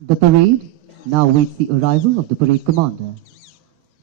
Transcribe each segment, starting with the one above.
The parade now waits the arrival of the parade commander.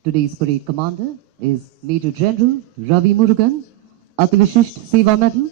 Today's parade commander is Major General Ravi Murugan, Ativishisht Seva Medal,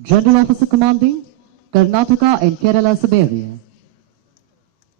General Officer Commanding, Karnataka and Kerala Sub-Area.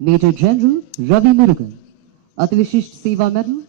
Major General Ravi Murugan, Ativishisht Seva Medal,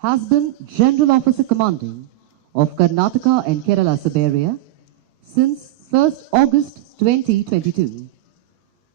has been General Officer Commanding of Karnataka and Kerala Sub-Area since 1st August 2022.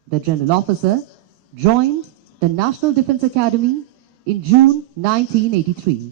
The General Officer joined the National Defence Academy in June 1983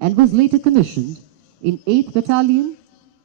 and was later commissioned in 8th Battalion,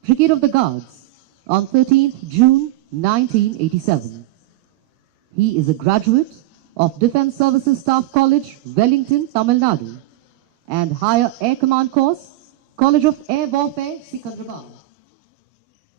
Brigade of the Guards on 13th June 1987. He is a graduate of Defence Services Staff College, Wellington, Tamil Nadu, and Higher Air Command Course, College of Air Warfare, Secunderabad.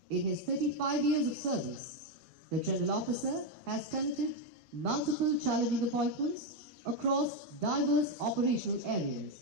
In his 35 years of service, the General Officer has tenanted multiple challenging appointments across diverse operational areas,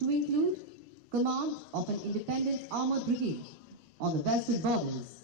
to include command of an independent armoured brigade on the western borders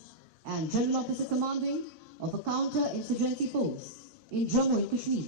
and General Officer commanding of a counter-insurgency force in Jammu and Kashmir.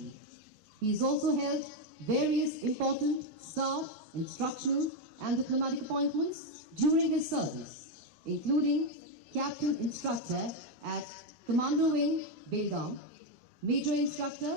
He has also held various important staff, instructional and diplomatic appointments during his service, including Captain Instructor at Commando Wing, Belgaum, Major Instructor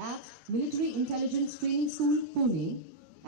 at Military Intelligence Training School, Pune,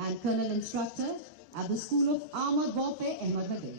and Colonel Instructor at the School of Armoured Warfare, Ahmednagar.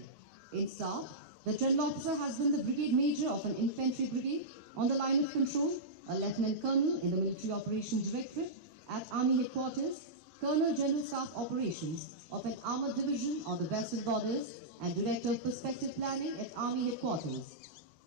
In staff, the General Officer has been the Brigade Major of an Infantry Brigade on the line of control, a Lieutenant Colonel in the Military Operations Directorate at Army Headquarters, Colonel General Staff Operations of an Armoured Division on the Western Borders, and Director of Perspective Planning at Army Headquarters.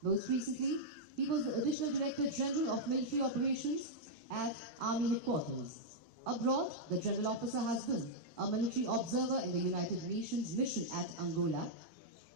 Most recently, he was the Additional Director General of Military Operations at Army Headquarters. Abroad, the General Officer has been a military observer in the United Nations mission at Angola,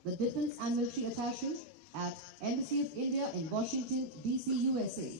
the Defense and Military Attaché at Embassy of India in Washington, D.C., USA.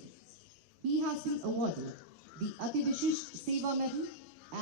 He has been awarded the Ativishisht Seva Medal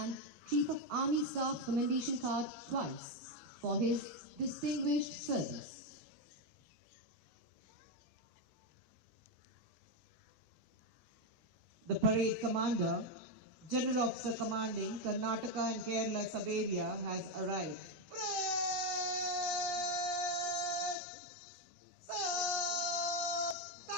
and Chief of Army Staff Commendation Card twice for his distinguished service. The parade commander, General Officer Commanding Karnataka and Kerala Sub-Area, has arrived.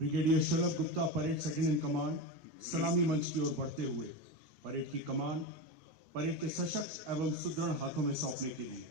Brigadier Shalabh Gupta parade second in command सलामी मंच की ओर बढ़ते हुए parade की कमान parade के सशक्त एवं सुदृढ़ हाथों में सौंपने के लिए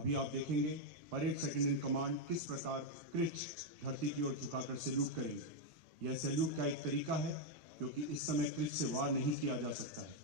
अभी आप देखेंगे परेड सेकंड इन कमांड किस प्रकार क्रिच धरती की ओर झुकाकर सैल्यूट करेंगे। यह सैल्यूट का एक तरीका है क्योंकि इस समय क्रिच से वार नहीं किया जा सकता है,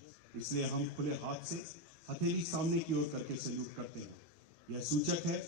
इसलिए हम खुले हाथ से हथेली सामने की ओर करके सैल्यूट करते हैं। यह सूचक है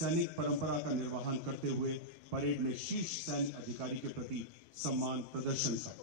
सैनिक परंपरा का निर्वहन करते हुए परेड में शीर्ष सैन्य अधिकारी के प्रति सम्मान प्रदर्शन का।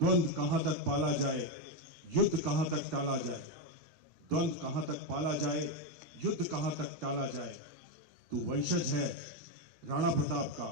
द्वंद्व कहां तक पाला जाए, युद्ध कहां तक टाला जाए। द्वंद्व कहां तक पाला जाए, युद्ध कहां तक टाला जाए। तू वंशज है राणा प्रताप का,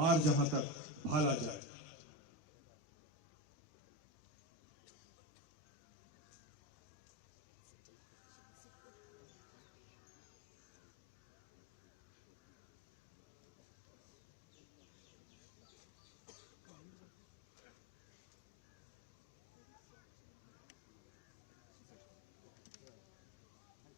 मार जहां तक भाला जाए।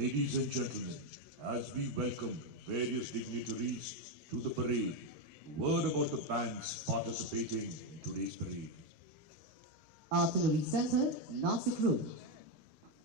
Ladies and gentlemen, as we welcome various dignitaries to the parade, word about the bands participating in today's parade. Artillery Center, Nasik Road.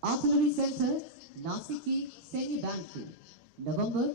Artillery Center, Nashik की सैन्य बैंड को नवंबर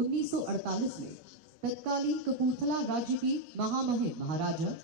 1948 में तत्कालीन कपूरथला राज्य के महामहिम महाराजा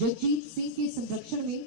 जगजीत सिंह के संरक्षण में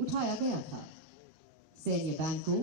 उठाया गया था। सैन्य बैंड को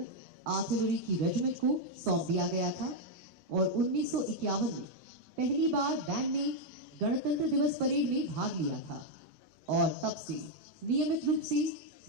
आर्टिलरी की रेजिमेंट को सौंप दिया गया था और 1951 में पहली बार बैंड ने गणतंत्र दिवस परेड में भाग लिया था और तब से नियमित रूप से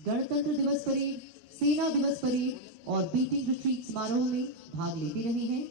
गणतंत्र दिवस परेड, सेना दिवस परेड और बीटिंग रिट्रीट समारोह में भाग लेते रहे हैं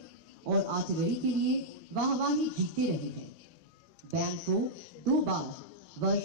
और आर्टिलरी के लिए वाहवाही जीतते रहे हैं। बैंड को 2 बार वर्ष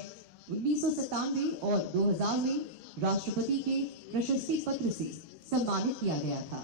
1997 और 2000 में राष्ट्रपति के प्रशस्ति पत्र से सम्मानित किया गया था।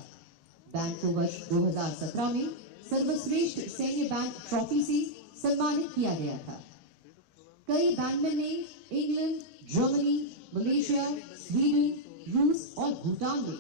बैंड को वर्ष 2017 में सर्वश्रेष्ठ सैन्य बैंड ट्रॉफी से सम्मानित किया गया था। कई बैंडमैन ने इंग्लैंड, जर्मनी, मलेशिया, स्वीडन, रूस और भूटान में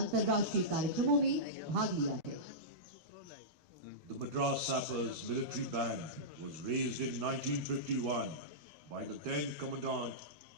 अंतर्राष्ट्रीय कार्यक्रमों में भाग लिया है। The Madras Sappers military band was raised in 1951 by the then Commandant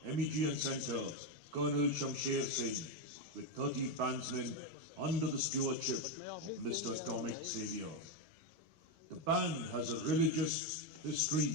MEGN Center, Colonel Shamsher Singh, with 30 bandsmen under the stewardship of Mr. Dominic Xavier. The band has a religious history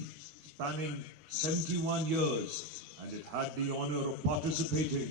spanning 71 years, and it had the honor of participating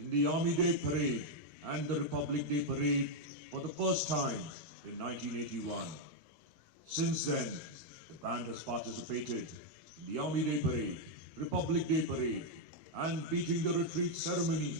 in the Army Day Parade and the Republic Day Parade for the first time in 1981. Since then, the band has participated in the Army Day Parade, Republic Day Parade, and beating the retreat ceremony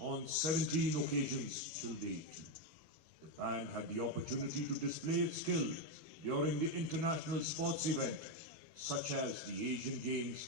on 17 occasions till date. The band had the opportunity to display its skill during the international sports event, such as the Asian Games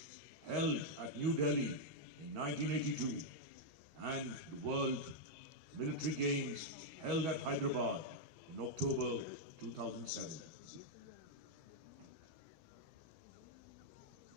held at New Delhi in 1982 and the World Military Games held at Hyderabad in October 2007.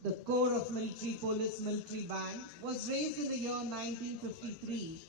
The Corps of Military Police Military Band was raised in the year 1953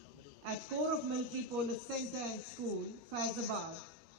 at Corps of Military Police Center and School, Faizabad,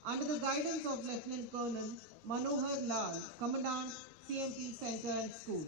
under the guidance of Lieutenant Colonel Manohar Lal, Commandant CMP Center and School.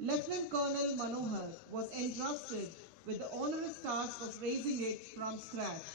Lieutenant Colonel Manohar was entrusted with the onerous task of raising it from scratch.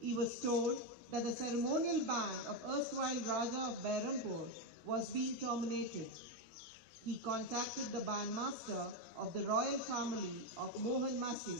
He was told that the ceremonial band of erstwhile Raja of Behrampur was being terminated. He contacted the bandmaster of the royal family of Mohan Masi,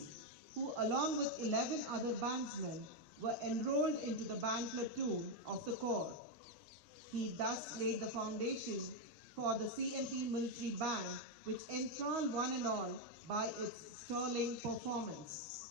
who along with 11 other bandsmen were enrolled into the band platoon of the corps. He thus laid the foundation for the CMP military band, which enthralled one and all by its sterling performance.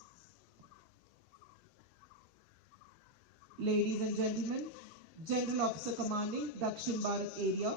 Ladies and gentlemen, General Officer Commanding Dakshin Bharat Area,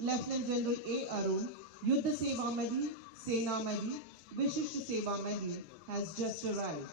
Lieutenant General A. Arun, Yuddha Seva Medal, Sena Medal, Vishisht Seva Medal has just arrived.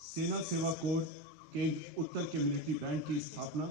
सेना सेवा core के उत्तर के military band की स्थापना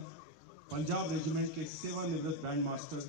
Punjab regiment के सेवानिवृत्त band master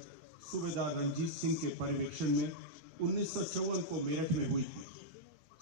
सूबेदार रणजीत सिंह के पर्यवेक्षण में 1954 को मेरठ में हुई थी।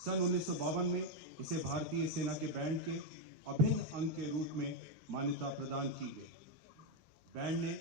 सन 1952 में इसे भारतीय सेना के बैंड के अभिन्न अंग के रूप में मान्यता प्रदान की गई। बैंड ने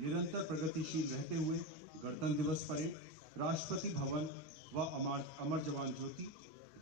निरंतर प्रगतिशील रहते हुए गणतंत्र दिवस परेड, राष्ट्रपति भवन व अमर जवान ज्योति,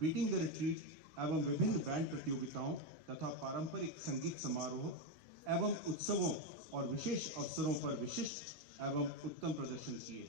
बीटिंग द रिट्रीट एवं विभिन्न बैंड प्रतियोगिताओं तथा पारंपरिक संगीत समारोह एवं उत्सवों और विशेष अवसरों पर विशिष्ट एवं उत्तम प्रदर्शन किए,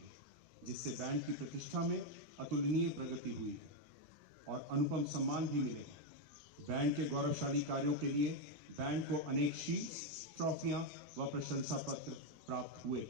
जिससे बैंड की प्रतिष्ठा में अतुलनीय प्रगति हुई है और अनुपम सम्मान भी मिले हैं। बैंड के गौरवशाली कार्यों के लिए बैंड को अनेक शील्ड्स, ट्रॉफियां व प्रशंसा पत्र प्राप्त हुए।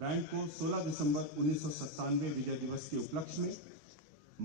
बैंड को 16 दिसंबर 1997 विजय दिवस के उपलक्ष्य में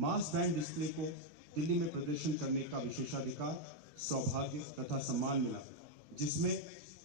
मास बैंड डिस्प्ले को दिल्ली में प्रदर्शन करने का विशेषाधिकार, सौभाग्य तथा सम्मान मिला, जिसमें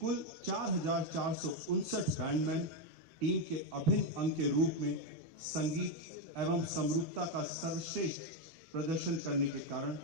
कुल 4,459 बैंडमैन टीम के अभिन्न अंग के रूप में संगीत एवं समरूपता का सर्वश्रेष्ठ प्रदर्शन करने के कारण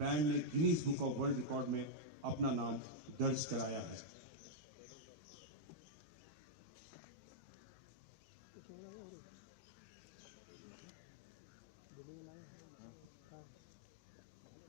बैंड ने Guinness book of world record में अपना नाम दर्ज कराया है।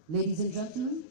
Ladies and gentlemen,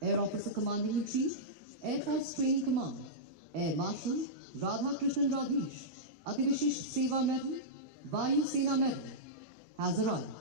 Air Officer Commanding in Chief, Air Force Training Command, Air Marshal Radha Krishnan Radhesh, Ativishisht Seva Medal, Vayu Sena Medal, has arrived.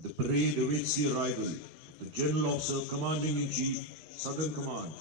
The parade awaits the arrival of the General Officer Commanding in Chief, Southern Command.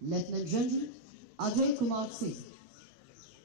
Lieutenant General Ajay Kumar Singh,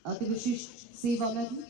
Ativishisht Seva Medal,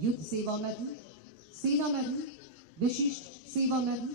Youth Seva Medal, Sena Medal, Vishisht Seva Medal,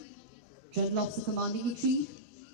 General Officer Commanding in Chief,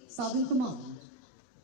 Southern Command,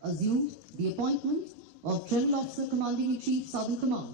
assumed the appointment of General Officer Commanding in Chief, Southern Command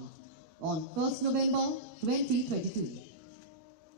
on 1st November 2022.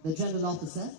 The General Officer,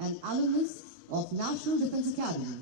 an alumnus of National Defence Academy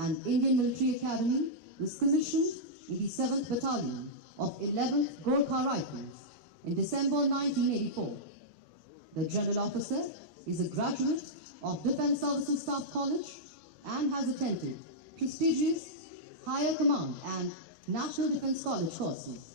and Indian Military Academy, was commissioned in the 7th Battalion of 11th Gorkha Rifles in December 1984. The General Officer is a graduate of Defence Services Staff College and has attended prestigious Higher Command and National Defence College courses.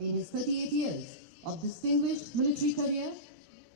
In his 38 years of distinguished military career,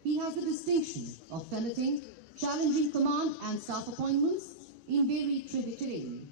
he has the distinction of piloting challenging command and staff appointments in varied terrain.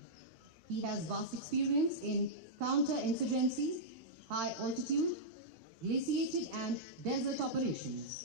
He has vast experience in counter-insurgency, high altitude, glaciated and desert operations.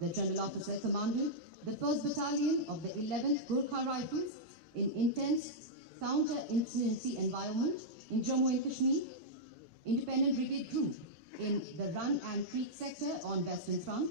The General Officer commanded the 1st Battalion of the 11th Gorkha Rifles in intense counter-insurgency environment in Jammu and Kashmir, Independent Brigade Group in the Run and Creek sector on Western Front,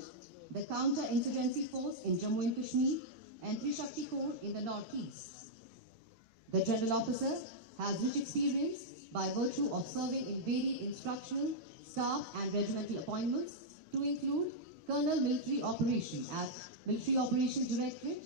the Counter-Insurgency Force in Jammu and Kashmir, and Trishakti Corps in the Northeast. The General Officer has rich experience by virtue of serving in varied instructional, staff and regimental appointments to include Colonel Military Operations at Military Operations Directorate,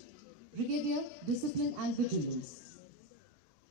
Brigadier Discipline and Vigilance,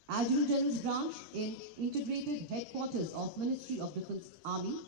Adjutant General's Branch in Integrated Headquarters of Ministry of Defence Army,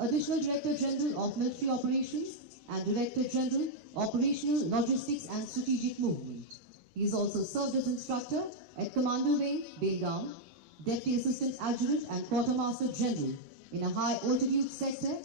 Additional Director General of Military Operations and Director General Operational Logistics and Strategic Movement. He has also served as instructor at Commando Wing, Belgaum, Deputy Assistant Adjutant and Quartermaster General in a high altitude sector,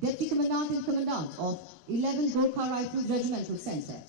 Deputy Commandant and Commandant of 11 Gorkha Rifles Regimental Center.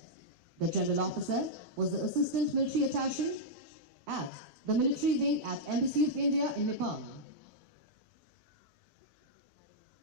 The General Officer was the Assistant Military Attaché at the Military Wing at Embassy of India in Nepal.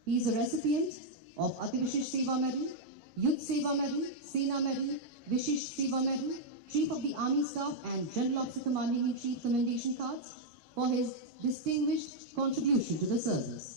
He is a recipient of Ativishisht Seva Medal, Youth Seva Medal, Sena Medal, Vishisht Seva Medal, Chief of the Army Staff and General Officer Commanding in Chief Commendation Cards for his distinguished contribution to the service.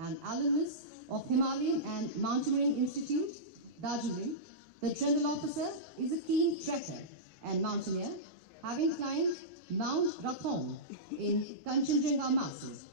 An alumnus of Himalayan and Mountaineering Institute, Darjeeling, the General Officer is a keen trekker and mountaineer, having climbed Mount Rathong in Kanchenjunga Massif.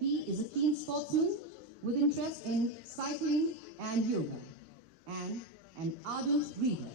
He is a keen sportsman with interest in cycling and yoga, and an ardent reader.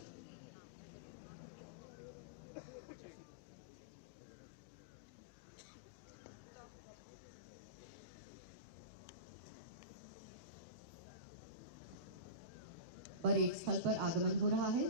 Parade स्थल पर आगमन हो रहा है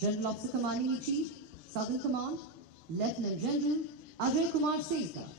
general officer commanding in chief southern command lieutenant general Ajay Kumar Singh का।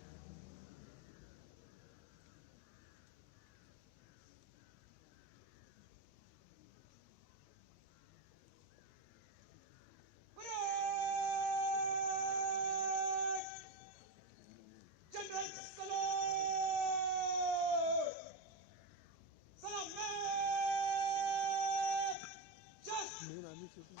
Army chief में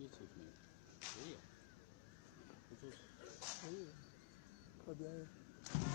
ये chief में वही है वही है कब आए हाँ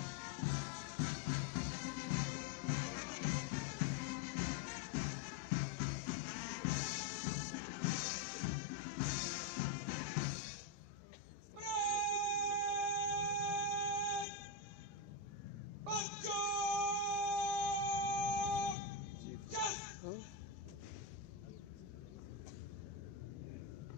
can't hold like this. To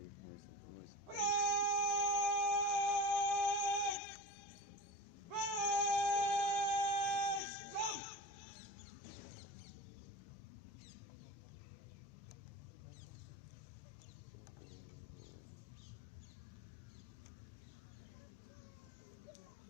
leave noise.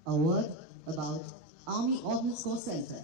A word about Army Ordnance Corps Center.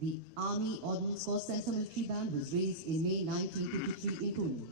The Army Ordnance Corps Center military band was raised in May 1953 in Pune.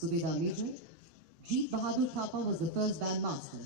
Subedar Major Jeet Bahadur Thapa was the first band master.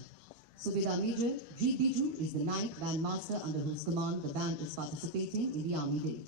Subedar Major Jeet Biju is the 9th band master under whose command the band is participating in the Army Day.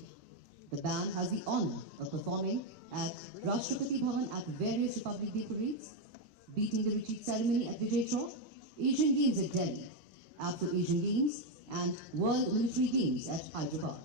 The band has the honor of performing at Rashtrapati Bhavan at various Republic Day parades, beating the retreat ceremony at Vijay Chowk, Asian Games at Delhi, after Asian Games and World Military Games at Hyderabad.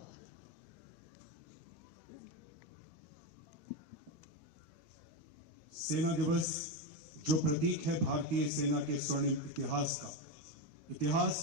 सेना दिवस जो प्रतीक है भारतीय सेना के स्वर्णिम इतिहास का, इतिहास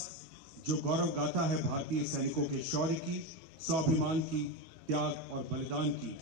जो गौरव गाथा है भारतीय सैनिकों के शौर्य की, स्वाभिमान की, त्याग और बलिदान की,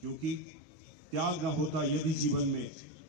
क्योंकि त्याग न होता यदि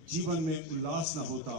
जीवन में उल्लास न होता,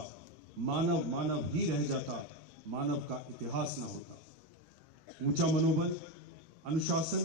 मानव मानव ही रह जाता, मानव का इतिहास न होता। ऊंचा मनोबल, अनुशासन,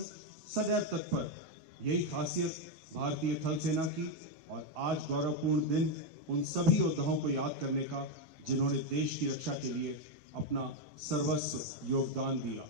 सदैव तत्पर, यही खासियत भारतीय थल सेना की। और आज गौरवपूर्ण दिन उन सभी योद्धाओं को याद करने का जिन्होंने देश की रक्षा के लिए अपना सर्वस्व योगदान दिया।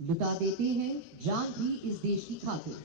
लुटा देते हैं जान भी इस देश की खातिर।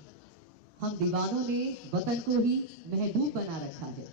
हम दीवानों ने वतन को ही महबूब बना रखा है।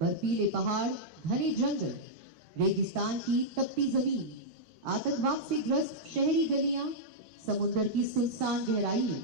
बर्फीले पहाड़, घने जंगल, रेगिस्तान की तपती जमीन, आतंकवाद से ग्रस्त शहरी गलियां, समुद्र की सुनसान गहराइयां,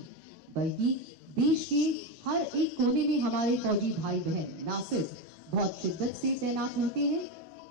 बल्कि देश के हर एक कोने में हमारे फौजी भाई बहन न सिर्फ बहुत शिद्दत से तैनात रहते हैं,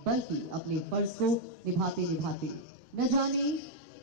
बल्कि अपने फर्ज को निभाते निभाते न जाने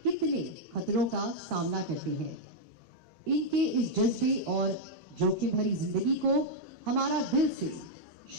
कितने खतरों का सामना करते हैं। इनके इस जज्बे और जोखिम भरी जिंदगी को हमारा दिल से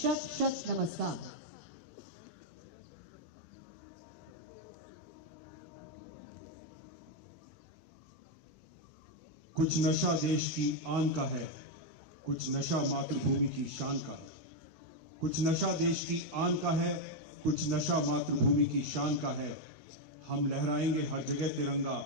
शत शत नमस्कार। कुछ नशा देश की आन का है, कुछ नशा मातृभूमि की शान का है। कुछ नशा देश की आन का है, कुछ नशा मातृभूमि की शान का है। हम लहराएंगे हर जगह तिरंगा,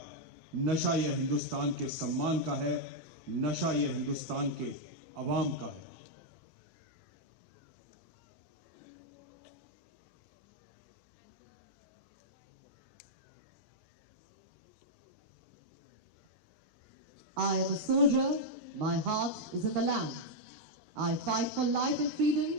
नशा यह हिंदुस्तान के सम्मान का है, नशा यह हिंदुस्तान के अवाम का है। I am a soldier, my heart is in the land. I fight for life and freedom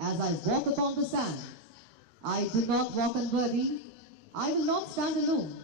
as I walk upon the sand. I do not walk unworthy, I will not stand alone.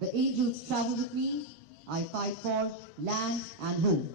The angels travel with me, I fight for land and home.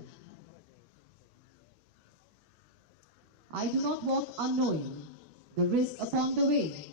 I do not walk unknowing the risk upon the way,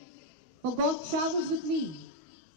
for God travels with me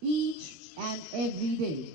each and every day.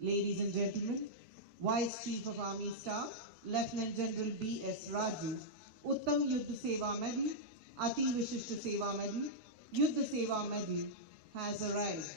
Ladies and gentlemen, Vice Chief of Army Staff, Lieutenant General B.S. Raju, Uttam Yuddha Seva Medal, Ati Vishishta Seva Medal, Yuddha Seva Medal has arrived.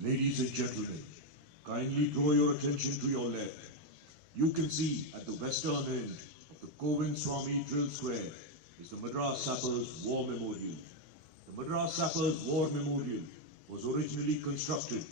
Ladies and gentlemen, kindly draw your attention to your left. You can see at the western end of the Govind Swami Drill Square is the Madras Sappers War Memorial. The Madras Sappers War Memorial was originally constructed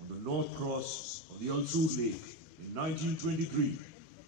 on the north cross of the Alsur Lake in 1923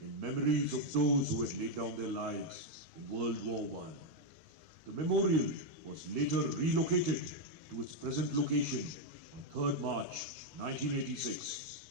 in memories of those who had laid down their lives in World War I. The memorial was later relocated to its present location on 3rd March 1986.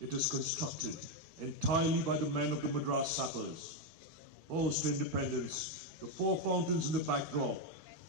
It is constructed entirely by the men of the Madras Sappers. Post-independence, the 4 fountains in the backdrop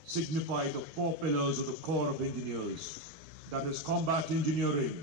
signify the 4 pillars of the Corps of Engineers, that is combat engineering,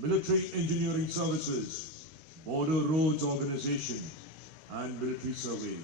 military engineering services, border roads organization, and military surveys.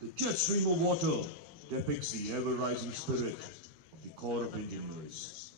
The jet stream of water depicts the ever-rising spirit of the Corps of Engineers.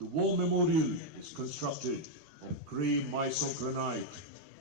The War Memorial is constructed of grey Mysore granite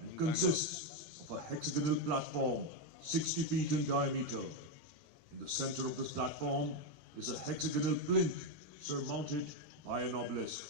and consists of a hexagonal platform 60 feet in diameter. In the center of this platform is a hexagonal plinth surmounted by an obelisk.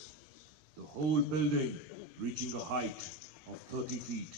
The whole building reaching a height of 30 feet.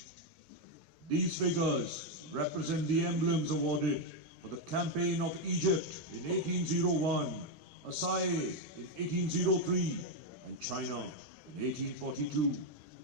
These figures represent the emblems awarded for the campaign of Egypt in 1801, Assaye in 1803, and China in 1842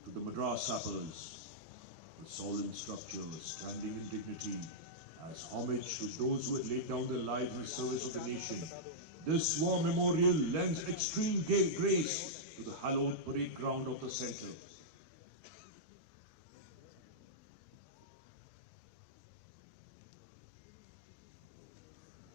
to the Madras Sappers. The solemn structure standing in dignity as homage to those who had laid down their lives in service of the nation. This war memorial lends extreme grace to the hallowed parade ground of the center.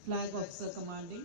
Flag Officer Commanding,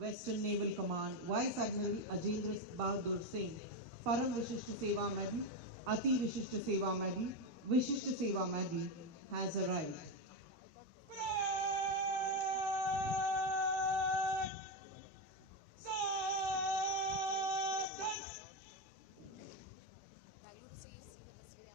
Western Naval Command, Vice Admiral Ajendra Bahadur Singh, Param Vishishta Seva Medal, Ati Vishishta Seva Medal, Vishishta Seva Medal has arrived.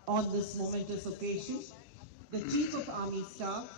On this momentous occasion, the Chief of Army Staff,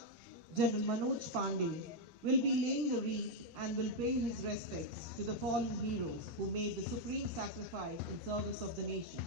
General Manoj Pandey, will be laying the wreath and will pay his respects to the fallen heroes who made the supreme sacrifice in service of the nation.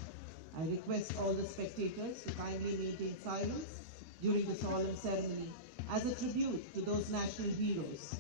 I request all the spectators to kindly maintain silence during the solemn ceremony as a tribute to those national heroes.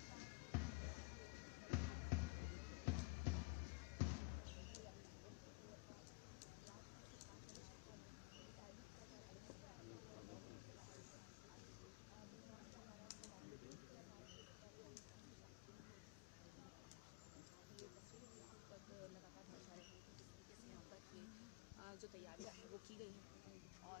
जो तैयारियां हैं वो की गई हैं और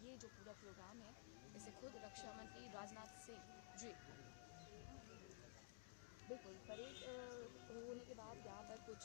ये जो पूरा प्रोग्राम है इसे खुद रक्षा मंत्री राजनाथ सिंह जी बिल्कुल परेड होने के बाद यहाँ पर कुछ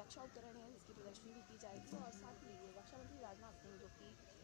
रक्षा उपकरण है जिसकी प्रदर्शनी भी की जाएगी और साथ ही रक्षा मंत्री राजनाथ सिंह जो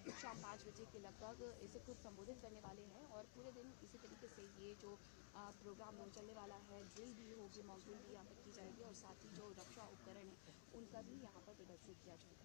कि शाम 5 बजे के लगभग इसे खुद संबोधित करने वाले हैं और पूरे दिन इसी तरीके से ये जो प्रोग्राम चलने वाला है, ड्रिल भी होगी, मॉक ड्रिल भी यहाँ पर की जाएगी और साथ ही जो रक्षा उपकरण है उनका भी यहाँ पर प्रदर्शित किया जाएगा।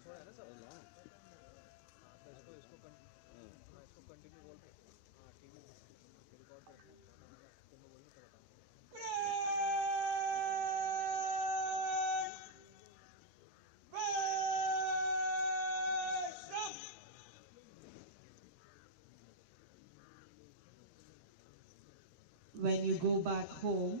When you go back home,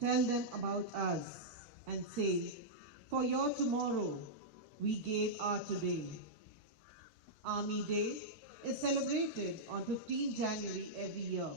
tell them about us and say, for your tomorrow, we gave our today. Army Day is celebrated on 15 January every year.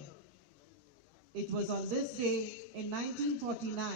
It was on this day in 1949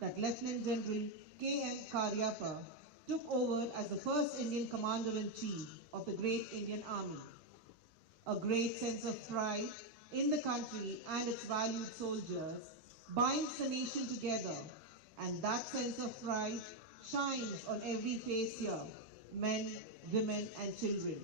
that Lieutenant General K.M. Karyappa took over as the first Indian Commander-in-Chief of the Great Indian Army. A great sense of pride in the country and its valued soldiers binds the nation together, and that sense of pride shines on every face here, men, women and children.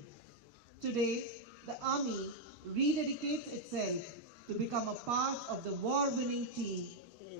Today, the Army rededicates itself to become a part of the war-winning team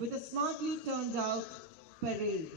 with a smartly turned out parade.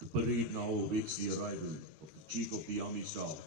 The parade now awaits the arrival of the Chief of the Army Staff,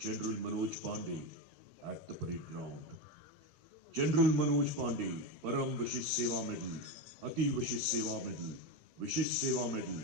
General Manoj Pandey, at the parade ground. General Manoj Pandey, Param Vishish Seva Medal, Ati Vishish Seva Medal, Vishish Seva Medal,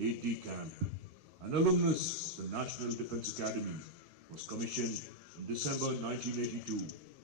8D Camp, an alumnus of the National Defence Academy, was commissioned in December 1982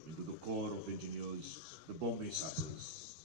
into the Corps of Engineers, the Bombay Sappers.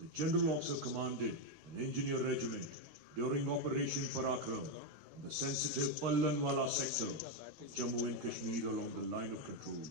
The General Officer commanded an engineer regiment during Operation Parakram in the sensitive Pallanwala sector of Jammu and Kashmir along the line of control.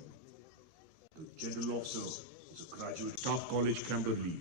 The General Officer is a graduate of Staff College, Camberley,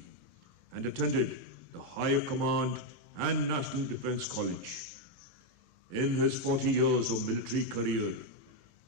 and attended the Higher Command and National Defence College. In his 40 years of military career,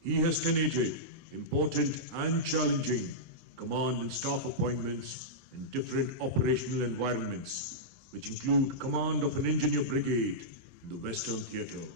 he has tenated important and challenging command and staff appointments in different operational environments, which include command of an engineer brigade in the Western Theatre,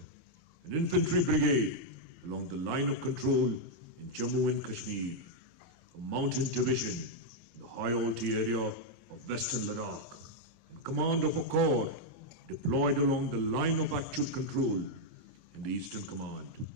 an infantry brigade along the line of control in Jammu and Kashmir, a mountain division in the high altitude area of Western Ladakh, and command of a corps deployed along the line of actual control in the Eastern Command.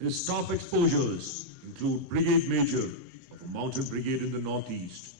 His staff exposures include Brigade Major of a mountain brigade in the Northeast,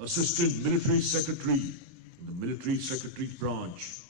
Assistant Military Secretary in the Military Secretary's branch,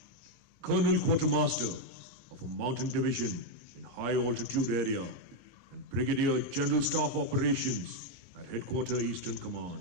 Colonel Quartermaster of a mountain division in high altitude area, and Brigadier General Staff Operations at Headquarters Eastern Command.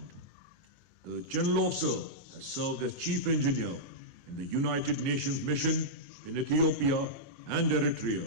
The General Officer has served as Chief Engineer in the United Nations Mission in Ethiopia and Eritrea.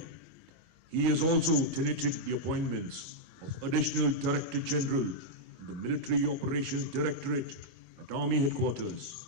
He has also tenated the appointments of Additional Director General in the Military Operations Directorate at Army Headquarters,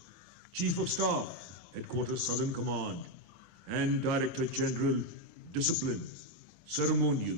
Chief of Staff, Headquarters Southern Command, and Director General, discipline, ceremonial,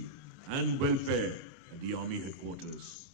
and welfare at the Army headquarters.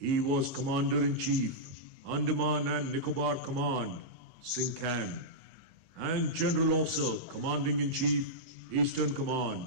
He was Commander-in-Chief, Andaman and Nicobar Command, Sincan, and General Officer, Commanding-in-Chief, Eastern Command.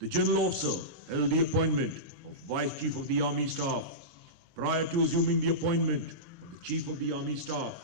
The General Officer held the appointment of Vice Chief of the Army Staff prior to assuming the appointment of the Chief of the Army Staff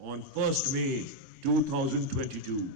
on 1st May 2022.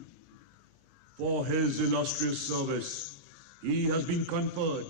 For his illustrious service, he has been conferred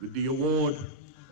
with the award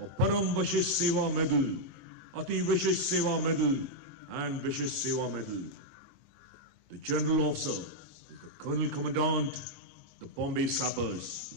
of Param Vishish Seva Medal, Ati Vishish Seva Medal, and Vishish Seva Medal. The General Officer is the Colonel Commandant, the Bombay Sappers.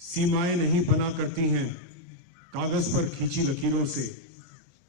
सीमाएं नहीं बना करती हैं कागज पर खींची लकीरों से,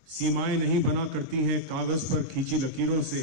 सीमाएं नहीं बना करती हैं कागज पर खींची लकीरों से,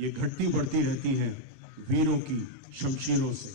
ये घटती बढ़ती रहती हैं वीरों की शमशीरों से।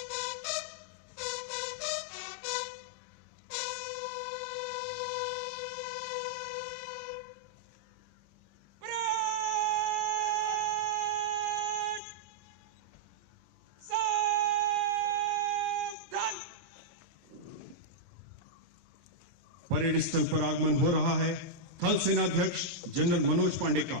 परेड स्थल पर आगमन हो रहा है थल सेनाध्यक्ष जनरल मनोज पांडे का,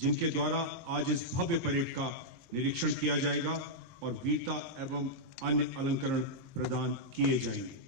जिनके द्वारा आज इस भव्य परेड का निरीक्षण किया जाएगा और वीरता एवं अन्य अलंकरण प्रदान किए जाएंगे।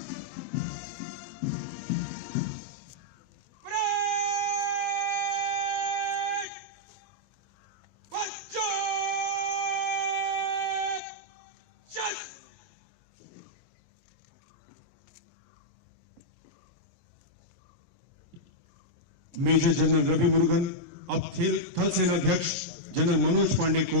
मेजर जनरल रवि मुरुगन अब थल सेनाध्यक्ष जनरल मनोज पांडे को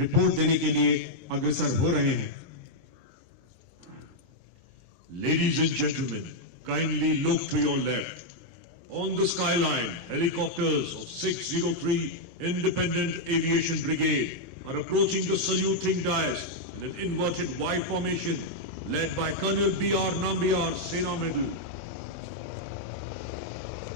रिपोर्ट देने के लिए अग्रसर हो रहे हैं। Ladies and gentlemen, kindly look to your left. On the skyline, helicopters of 603 Independent Aviation Brigade are approaching the saluting dais in an inverted Y formation led by Colonel B.R. Nambiar, Sena Medal.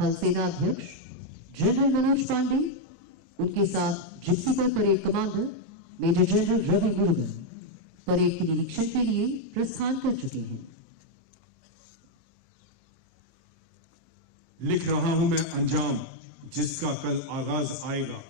थल सेना अध्यक्ष general Manoj Pandey, उनके साथ Gypsy पर parade commander major general Ravi Murugan parade के निरीक्षण के लिए प्रस्थान कर चुके हैं। लिख रहा हूं मैं अंजाम जिसका कल आगाज आएगा,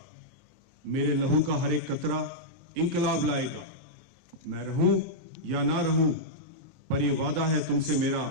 मेरे लहू का हर एक कतरा इंकलाब लाएगा। मैं रहूं या ना रहूं, पर ये वादा है तुमसे मेरा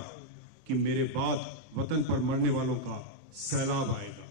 कि मेरे बाद वतन पर मरने वालों का सैलाब आएगा।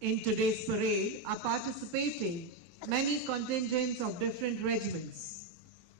In today's parade are participating many contingents of different regiments.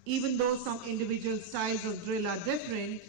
Even though some individual styles of drill are different,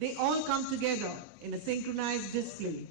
they all come together in a synchronized display,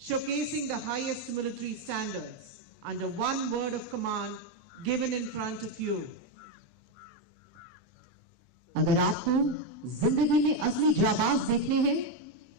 showcasing the highest military standards under one word of command given in front of you. अगर आपको जिंदगी में असली जाबाज देखने हैं,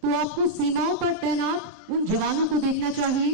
तो आपको सीमाओं पर तैनात उन जवानों को देखना चाहिए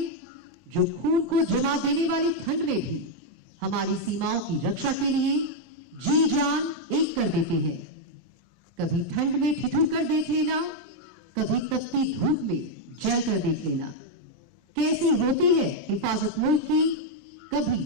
जो खून को जमा देने वाली ठंड में भी हमारी सीमाओं की रक्षा के लिए जी जान एक कर देते हैं। कभी ठंड में ठिठुर कर देख लेना, कभी तपती धूप में जल कर देख लेना। कैसी होती है हिफाजत मुल्क की, कभी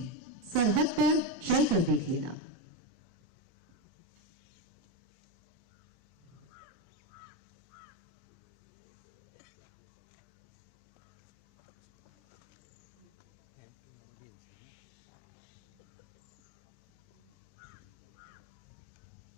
सरहद पर चल कर देख लेना।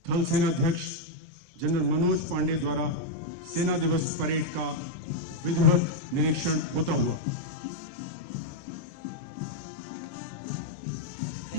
थल सेना अध्यक्ष जनरल मनोज पांडे द्वारा सेना दिवस परेड का विधिवत निरीक्षण होता हुआ।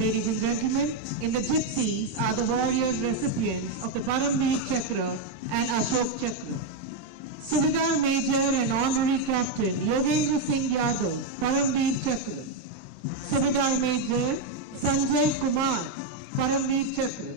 Ladies and gentlemen, in the gypsies are the warrior recipients of the Paramveer Chakra and Ashok Chakra. Subedar Major and Honorary Captain Yogendra Singh Yadav, Paramveer Chakra. Subedar Major Sanjay Kumar, Paramveer Chakra.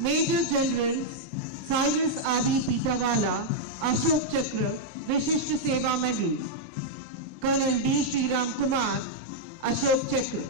Major Generals Cyrus Adi Pitawala, Ashok Chakra, Vishisht Seva Medal. Colonel D. Sriram Kumar, Ashok Chakra.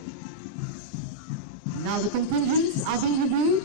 Now the contingents are being reviewed.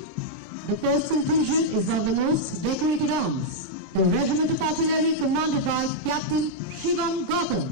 The first contingent is of the most decorated arms, the Regiment of Artillery commanded by Captain Shivam Gautam.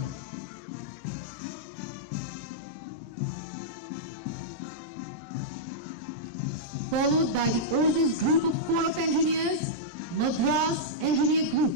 Followed by the oldest group of Corps of Engineers, Madras Engineer Group,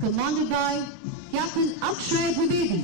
commanded by Captain Akshay Dwivedi.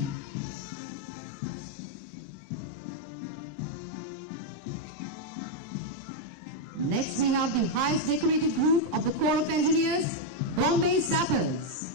Next we have the highest decorated group of the Corps of Engineers, Bombay Sappers,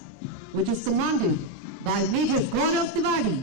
which is commanded by Major Gaurav Tiwari.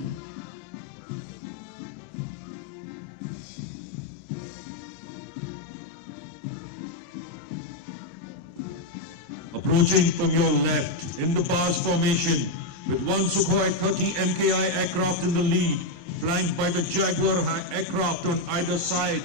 Approaching from your left in the bars formation with one Sukhoi 30 MKI aircraft in the lead, flanked by the Jaguar aircraft on either side.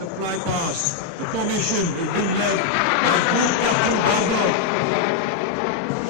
The fly past. The formation is being led by Group Captain Baba.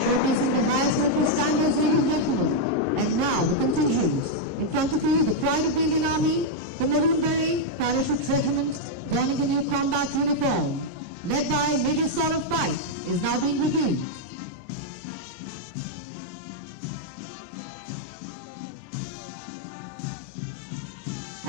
Showcasing the highest military standards, ladies and gentlemen. And now the contingents. In front of you, the pride of the Indian Army, the Maroon Beret Parachute Regiment, donning a new combat uniform, led by Major Saurav Pai, is now being reviewed.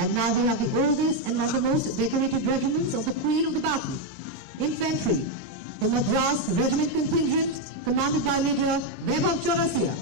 And now we have the oldest and one of the most decorated regiments of the Queen of the Battle. Infantry, the Madras Regiment Contingent, commanded by Major Vaibhav Chaurasia.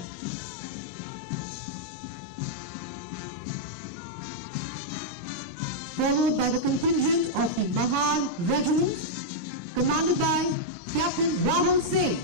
Followed by the contingent of the Mahar Regiment, commanded by Captain Rahul Singh.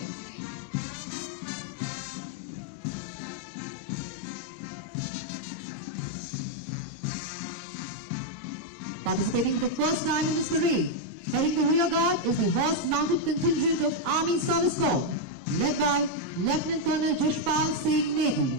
Participating for the first time in this parade, heading the rear guard is the horse-mounted contingent of Army Service Corps, led by Lieutenant Colonel Jishpal Singh Nehru.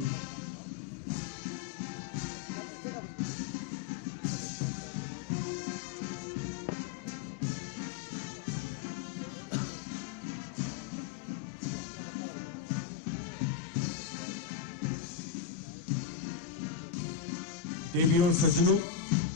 देवी और सज्जनों,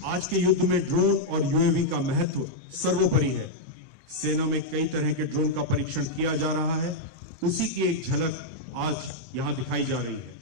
आज के युद्ध में drone और UAV का महत्व सर्वोपरि है। सेना में कई तरह के ड्रोन का परीक्षण किया जा रहा है। उसी की एक झलक आज यहां दिखाई जा रही है।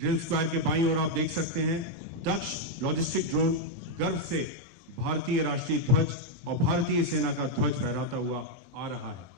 ड्रिल स्क्वायर के बाईं ओर आप देख सकते हैं दक्ष लॉजिस्टिक ड्रोन गर्व से भारतीय राष्ट्रीय ध्वज और भारतीय सेना का ध्वज फहराता हुआ आ रहा है।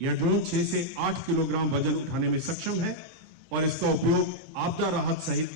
यह ड्रोन 6 से 8 किलोग्राम वजन उठाने में सक्षम है और इसका उपयोग आपदा राहत सहित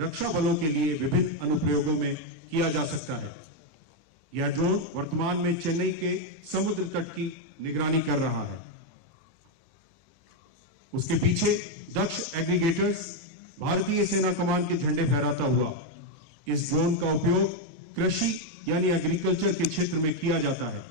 रक्षा बलों के लिए विभिन्न अनुप्रयोगों में किया जा सकता है। यह ड्रोन वर्तमान में चेन्नई के समुद्र तट की निगरानी कर रहा है। उसके पीछे दक्ष एग्रीगेटर्स भारतीय सेना कमान के झंडे फहराता हुआ इस ड्रोन का उपयोग कृषि यानी एग्रीकल्चर के क्षेत्र में किया जाता है।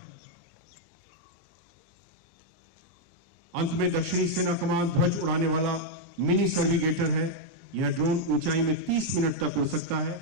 अंत में दक्षिणी सेना कमान ध्वज उड़ाने वाला मिनी सर्विगेटर है। यह ड्रोन ऊंचाई में 30 मिनट तक उड़ सकता है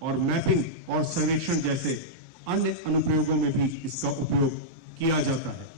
और मैपिंग और सर्वेक्षण जैसे अन्य अनुप्रयोगों में भी इसका उपयोग किया जाता है।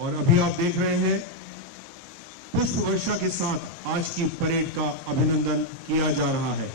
और अभी आप देख रहे हैं पुष्प वर्षा के साथ आज की परेड का अभिनंदन किया जा रहा है।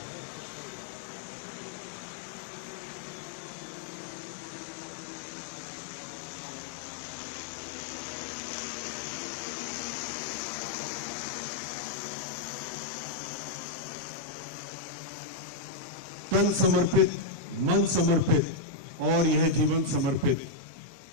तन समर्पित, मन समर्पित और यह जीवन समर्पित।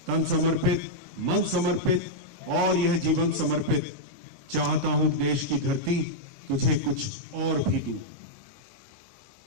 तन समर्पित, मन समर्पित और यह जीवन समर्पित। चाहता हूं देश की धरती तुझे कुछ और भी दूं।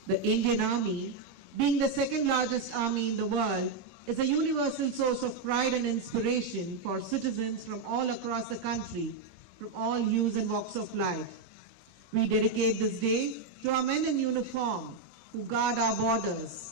The Indian Army, being the second largest army in the world, is a universal source of pride and inspiration for citizens from all across the country, from all hues and walks of life. We dedicate this day to our men in uniform who guard our borders.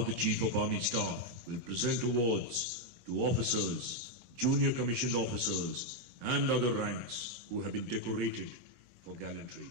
Now the Chief of Army Staff will present awards to officers, junior commissioned officers and other ranks who have been decorated for gallantry.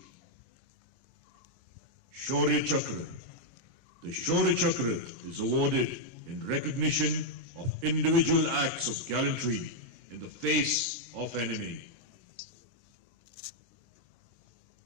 Shaurya Chakra. The Shaurya Chakra is awarded in recognition of individual acts of gallantry in the face of enemy.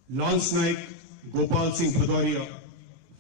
Lance Naik Gopal Singh Bhadoria,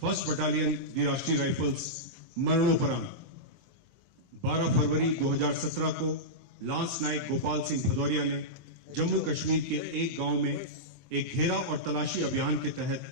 1st Battalion, the Rashtriya Rifles, मरणोपरांत 12 फरवरी 2017 को lance Naik Gopal Singh Bhadauria ने जम्मू कश्मीर के एक गांव में एक घेरा और तलाशी अभियान के तहत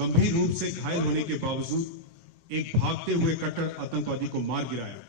गंभीर रूप से घायल होने के बावजूद एक भागते हुए कट्टर आतंकवादी को मार गिराया।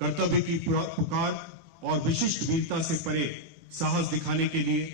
कर्तव्य की पुकार और विशिष्ट वीरता से परे साहस दिखाने के लिए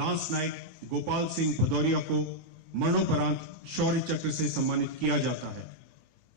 लांस नाइक गोपाल सिंह भदौरिया को मरणोपरांत शौर्य चक्र से सम्मानित किया जाता है।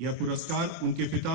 यह पुरस्कार उनके पिता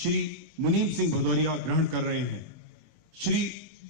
श्री मुनीम सिंह भदौरिया ग्रहण कर रहे हैं। श्री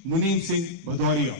मुनीम Singh Bhadauria.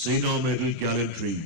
Sena Medal Gallantry.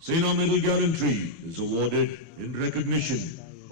Sena Medal Gallantry is awarded in recognition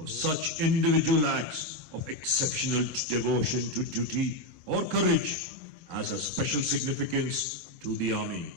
of such individual acts of exceptional devotion to duty or courage as a special significance to the Army.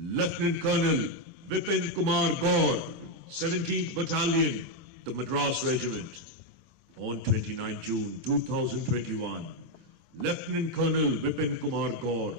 Lieutenant Colonel Vipin Kumar Gaur, 17th Battalion, the Madras Regiment. On 29 June 2021, Lieutenant Colonel Vipin Kumar Gaur,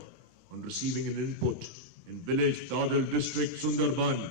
on receiving an input in village Dadal district Sundarban,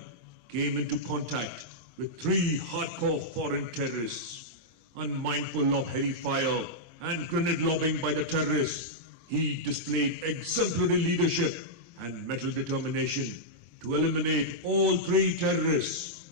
came into contact with 3 hardcore foreign terrorists. Unmindful of heavy fire and grenade lobbing by the terrorists, he displayed exemplary leadership and mental determination to eliminate all 3 terrorists.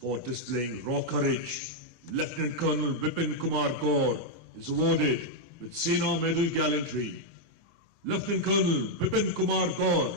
For displaying raw courage, Lieutenant Colonel Vipin Kumar Gaur is awarded with Sena Medal Gallantry. Lieutenant Colonel Vipin Kumar Gaur.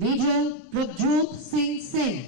Major Prabjot Singh Sen,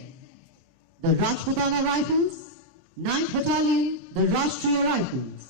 the Rajputana Rifles, 9th Battalion, the Rashtriya Rifles.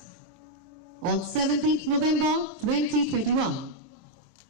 On 17th November 2021,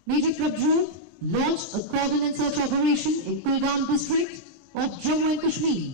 Major Prabjot launched a cordon and search operation in Kulgam district of Jammu and Kashmir.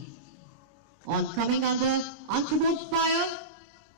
On coming under unprovoked fire,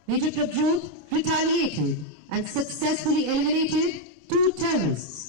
Major Prabjot retaliated and successfully eliminated 2 terrorists.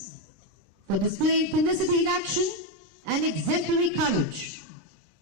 For displaying tenacity in action and exemplary courage,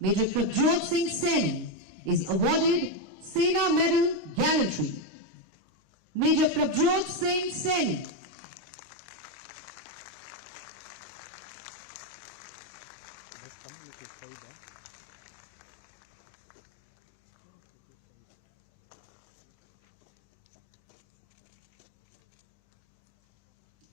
Major Prabjot Singh Sen is awarded Sena Medal Gallantry. Major Prabjot Singh Sen.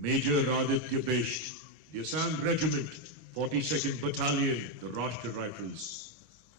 Major Aditya Besht, the Assam Regiment, 42nd Battalion, the Rashtriya Rifles.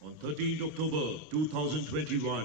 On 13th October 2021,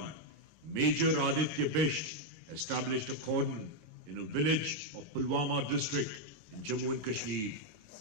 Major Aditya Besht established a cordon in a village of Pulwama district in Jammu and Kashmir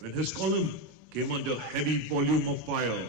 when his column came under heavy volume of fire.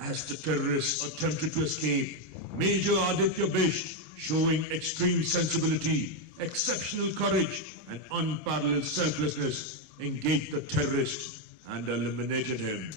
As the terrorists attempted to escape, Major Aditya Besht, showing extreme sensibility, exceptional courage and unparalleled selflessness, engaged the terrorist and eliminated him.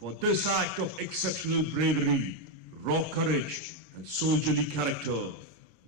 For this act of exceptional bravery, raw courage and soldierly character,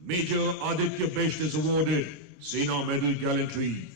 Major Aditya Besht is awarded Sena Medal Gallantry.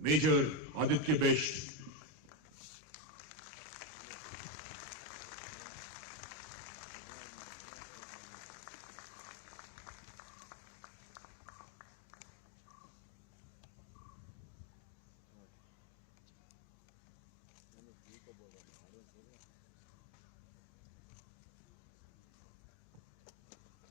Major Aditya Besht.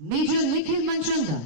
Major Nikhil Manchanda,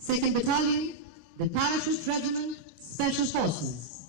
2nd Battalion, the Parachute Regiment, Special Forces.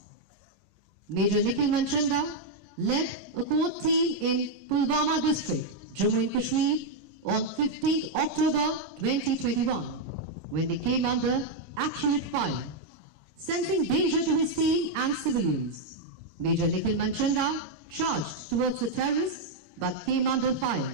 Major Nikhil Manchanda led a core team in Pulwama district, Jammu and Kashmir on 15th October 2021 when they came under accurate fire, sensing danger to his team and civilians. Major Nikhil Manchanda charged towards the terrorists but came under fire.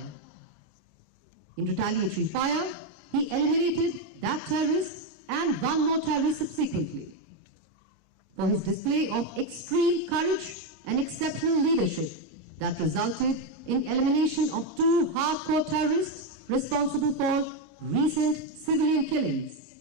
In retaliatory fire, he eliminated that terrorist and one more terrorist subsequently. For his display of extreme courage and exceptional leadership that resulted in elimination of 2 hardcore terrorists responsible for recent civilian killings.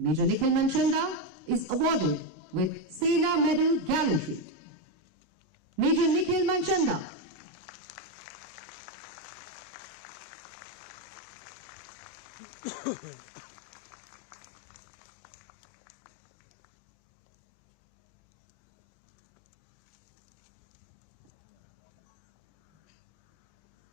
Major Nikhil Manchanda is awarded with Sena Medal Gallantry. Major Nikhil Manchanda.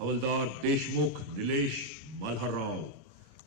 Havaldar Deshmukh Nilesh Malharrao,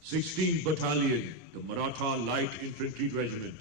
16th Battalion, the Maratha Light Infantry Regiment.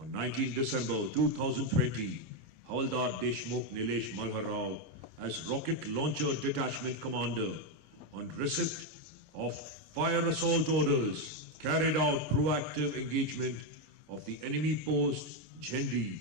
On 19 December 2020, Havaldar Deshmukh Nilesh Malharrao, as Rocket Launcher Detachment Commander, on receipt of fire assault orders, carried out proactive engagement of the enemy post Jhendi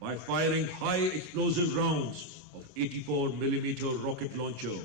by firing high explosive rounds of 84mm rocket launcher.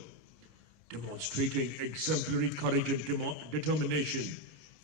Demonstrating exemplary courage and determination,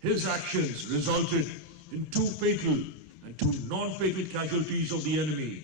his actions resulted in 2 fatal and 2 non-fatal casualties of the enemy.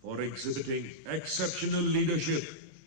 For exhibiting exceptional leadership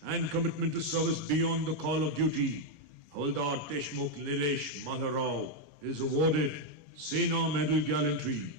and commitment to service beyond the call of duty, Havaldar Deshmukh Nilesh Malharrao is awarded Sena Medal Gallantry.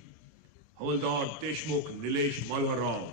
Havaldar Deshmukh Nilesh Malharrao.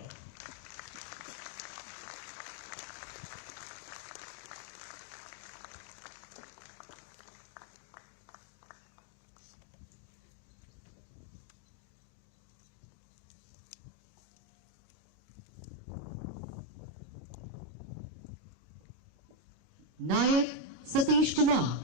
Nayak Satish Kumar,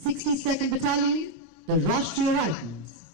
62nd Battalion, the Rashtriya Rifles.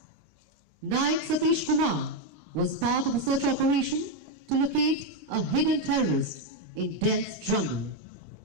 Nayak Satish Kumar was part of a search operation to locate a hidden terrorist in dense jungle,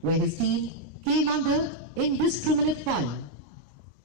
where his team came under indiscriminate fire.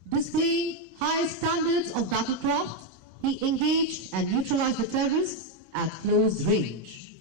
Displaying high standards of battlecraft, he engaged and neutralized the terrorists at close range.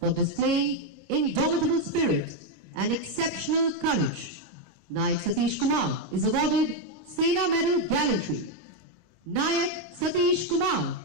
For displaying indomitable spirit and exceptional courage, Nayak Satish Kumar is awarded Sena Medal Gallantry. Nayak Satish Kumar.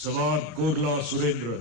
Sawar Gorla Surendra,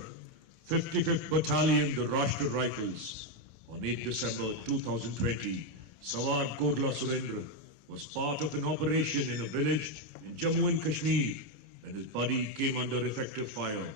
55th Battalion, the Rashtriya Rifles. On 8 December 2020, Sawar Gorla Surendra was part of an operation in a village in Jammu and Kashmir when his buddy came under effective fire.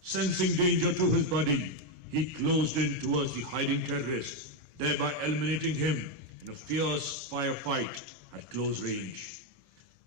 Sensing danger to his buddy, he closed in towards the hiding terrorist, thereby eliminating him in a fierce firefight at close range.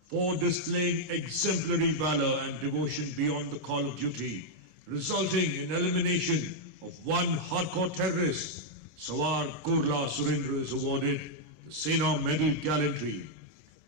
For displaying exemplary valor and devotion beyond the call of duty, resulting in elimination of 1 hardcore terrorist, Sawar Gorla Surendra is awarded the Sena Medal Gallantry.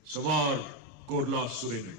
Sawar Gorla Surendra.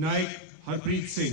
Naik Harpreet Singh,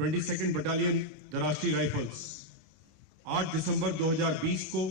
22nd battalion the Rashtriya Rifles. 8 दिसंबर 2020 को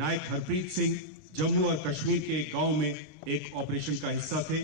नायक हरप्रीत सिंह जम्मू और कश्मीर के गांव में एक operation का हिस्सा थे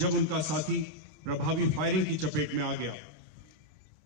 जब उनका साथी प्रभावी फायरिंग की चपेट में आ गया।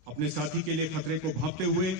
अपने साथी के लिए खतरे को भांपते हुए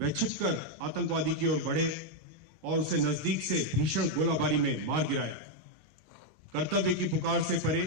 वह छिपकर आतंकवादी की ओर बढ़े और उसे नजदीक से भीषण गोलाबारी में मार गिराया। कर्तव्य की पुकार से परे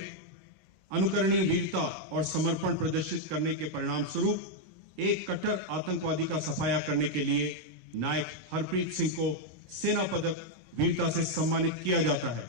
अनुकरणीय वीरता और समर्पण प्रदर्शित करने के परिणाम स्वरूप एक कट्टर आतंकवादी का सफाया करने के लिए नायक हरप्रीत सिंह को सेना पदक वीरता से सम्मानित किया जाता है।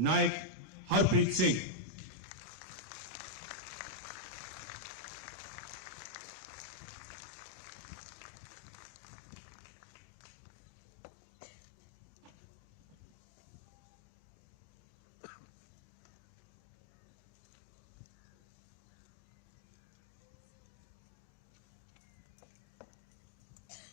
नायक हरप्रीत सिंह।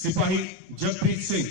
सिपाही जगप्रीत सिंह,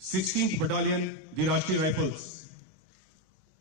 16th बटालियन दी राष्ट्रीय राइफल्स।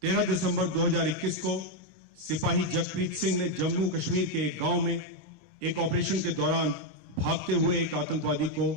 13 दिसंबर 2021 को सिपाही जगप्रीत सिंह ने जम्मू कश्मीर के एक गांव में एक ऑपरेशन के दौरान भागते हुए एक आतंकवादी को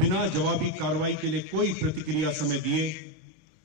बिना जवाबी कार्रवाई के लिए कोई प्रतिक्रिया समय दिए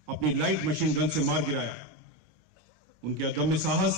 अपनी लाइट मशीन गन से मार गिराया। उनके अदम्य साहस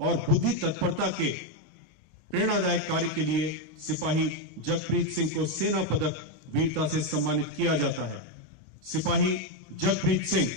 और बुद्धि तत्परता के प्रेरणादायक कार्य के लिए सिपाही जगप्रीत सिंह को सेना पदक वीरता से सम्मानित किया जाता है। सिपाही Jagpreet Singh.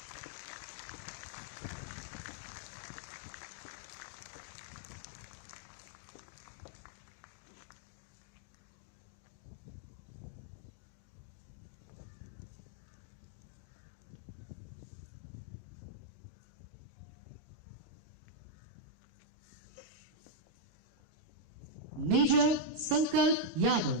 Major Sankalp Yadav,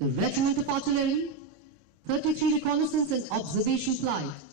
the Regiment of Artillery, 33 Reconnaissance and Observation Flight,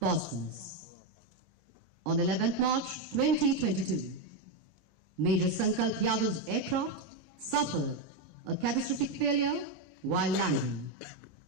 posthumous. On 11th March 2022, Major Sankalp Yadav's aircraft suffered a catastrophic failure while landing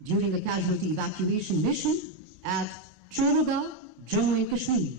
during a casualty evacuation mission at Choruga, Jammu and Kashmir.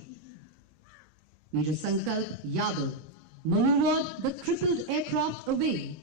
Major Sankalp Yadav maneuvered the crippled aircraft away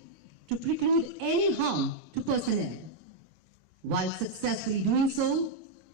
to preclude any harm to personnel. While successfully doing so,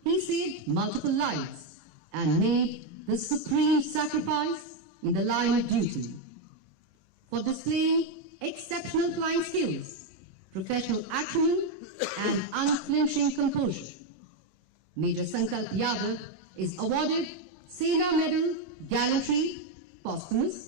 he saved multiple lives and made the supreme sacrifice in the line of duty. For displaying exceptional flying skills, professional acumen, and unflinching composure, Major Sankalp Yadav is awarded Sena Medal Gallantry posthumous.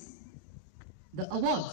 The award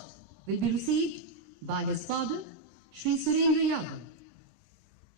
will be received by his father, Shri Surendra Yadav.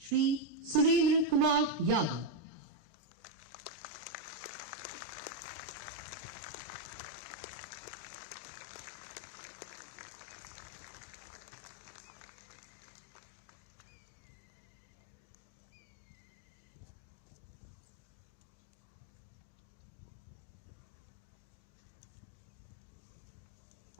Shri Surendra Kumar Yadav.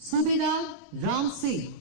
Subedar Ram Singh,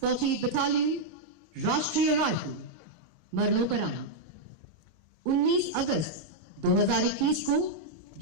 40th Battalion, राष्ट्रीय rifle, मरणोपरांत। 19 अगस्त 2021 को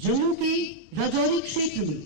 जम्मू के राजौरी क्षेत्र में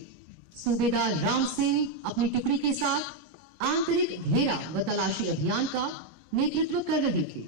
सूबेदार राम सिंह अपनी टुकड़ी के साथ आंतरिक घेरा व तलाशी अभियान का नेतृत्व कर रहे थे।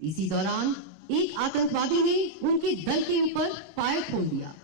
इसी दौरान एक आतंकवादी ने उनके दल के ऊपर फायर खोल दिया,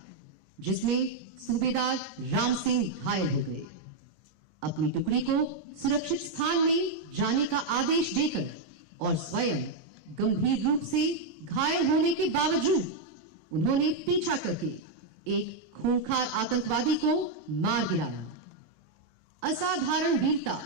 जिसमें सूबेदार राम सिंह घायल हो गए। अपनी टुकड़ी को सुरक्षित स्थान में जाने का आदेश देकर और स्वयं गंभीर रूप से घायल होने के बावजूद उन्होंने पीछा करके एक खूंखार आतंकवादी को मार गिराया। असाधारण वीरता,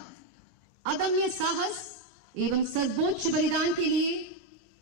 अदम्य साहस एवं सर्वोच्च बलिदान के लिए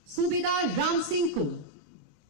सूबेदार राम सिंह को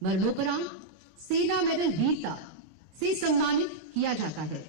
मरणोपरांत सेना मेडल वीरता से सम्मानित किया जाता है।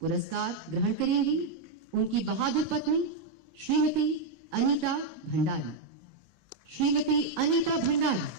पुरस्कार ग्रहण करेंगी उनकी बहादुर पत्नी Shrimati Anita Bhandari. Shrimati Anita Bhandari.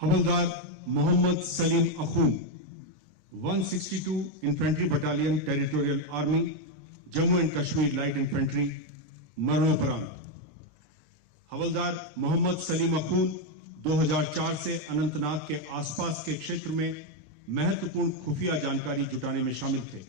Havildar Mohammad Salim Akhoon, 162 infantry battalion territorial army, Jammu and Kashmir light infantry, मरणोपरांत। हवलदार मोहम्मद सलीम अखून 2004 से अनंतनाग के आसपास के क्षेत्र में महत्वपूर्ण खुफिया जानकारी जुटाने में शामिल थे।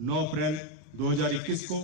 9 अप्रैल 2021 को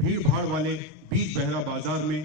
भीड़-भाड़ वाले बीच बहरा बाजार में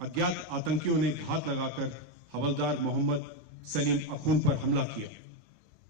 अज्ञात आतंकियों ने घात लगाकर हवलदार मोहम्मद सलीम अखून पर हमला किया।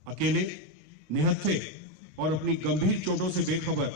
अकेले, निहत्थे और अपनी गंभीर चोटों से बेखबर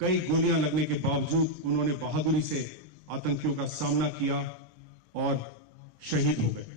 कई गोलियां लगने के बावजूद उन्होंने बहादुरी से आतंकियों का सामना किया और शहीद हो गए।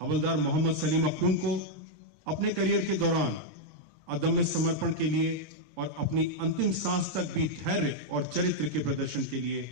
हवलदार मोहम्मद सलीम अखून को अपने करियर के दौरान अदम्य समर्पण के लिए और अपनी अंतिम सांस तक भी धैर्य और चरित्र के प्रदर्शन के लिए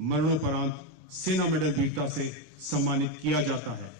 मरणोपरांत सेना मेडल वीरता से सम्मानित किया जाता है।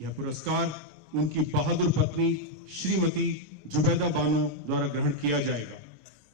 यह पुरस्कार उनकी बहादुर पत्नी श्रीमती जुबैदा बानो द्वारा ग्रहण किया जाएगा।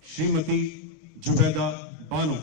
श्रीमती जुबैदा बानो।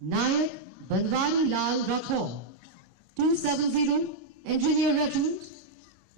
नायक बनवारी लाल राठौर 270 इंजीनियर रेजिमेंट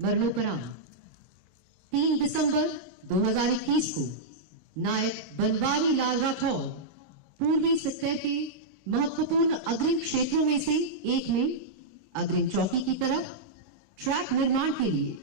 मरणोपरांत। 3 दिसंबर 2021 को नायक बनवारी लाल राठौर पूर्वी सेक्टर के महत्वपूर्ण अग्रिम क्षेत्रों में से एक में अग्रिम चौकी की तरफ ट्रैक निर्माण के लिए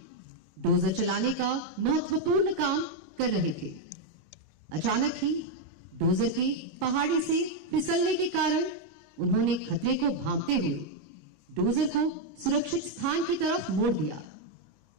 डोजर चलाने का महत्वपूर्ण काम कर रहे थे। अचानक ही डोजर के पहाड़ी से फिसलने के कारण उन्होंने खतरे को भांपते हुए डोजर को सुरक्षित स्थान की तरफ मोड़ दिया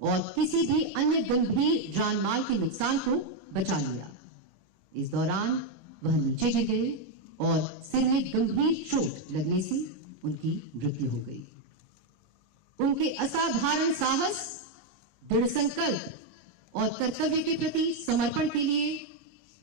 और किसी भी अन्य गंभीर जान माल के नुकसान को बचा लिया। इस दौरान वह नीचे गिर गए और सिर में गंभीर चोट लगने से उनकी मृत्यु हो गई। उनके असाधारण साहस, दृढ़ संकल्प और कर्तव्य के प्रति समर्पण के लिए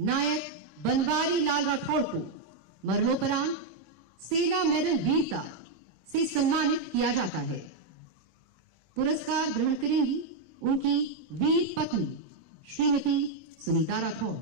नायक बनवारी लाल राठौर को मरणोपरांत सेना मेडल वीरता से सम्मानित किया जाता है। पुरस्कार ग्रहण करेंगी उनकी वीर पत्नी श्रीमती सुनीता राठौर।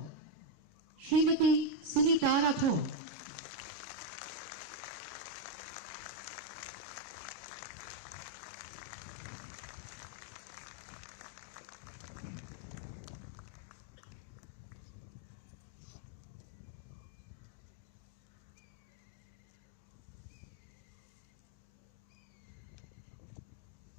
श्रीमती सुनीता राठौर।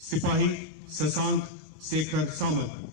सिपाही शशांक शेखर सामंत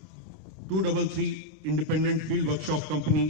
233 इंडिपेंडेंट फील्ड वर्कशॉप कंपनी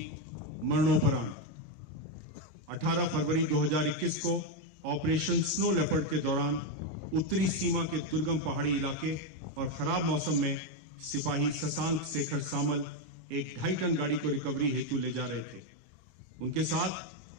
मरणोपरांत। 18 फरवरी 2021 को ऑपरेशन स्नो लेपर्ड के दौरान उत्तरी सीमा के दुर्गम पहाड़ी इलाके और खराब मौसम में सिपाही शशांक शेखर सामल एक 2.5 टन गाड़ी को रिकवरी हेतु ले जा रहे थे। उनके साथ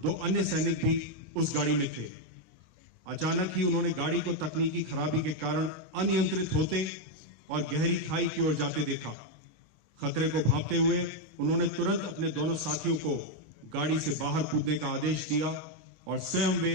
2 अन्य सैनिक भी उस गाड़ी में थे। अचानक ही उन्होंने गाड़ी को तकनीकी खराबी के कारण अनियंत्रित होते और गहरी खाई की ओर जाते देखा। खतरे को भांपते हुए उन्होंने तुरंत अपने दोनों साथियों को गाड़ी से बाहर कूदने का आदेश दिया और स्वयं वे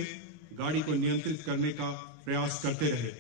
गाड़ी को नियंत्रित करने का प्रयास करते रहे।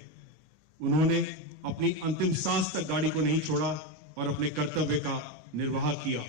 उन्होंने अपनी अंतिम सांस तक गाड़ी को नहीं छोड़ा और अपने कर्तव्य का निर्वाह किया।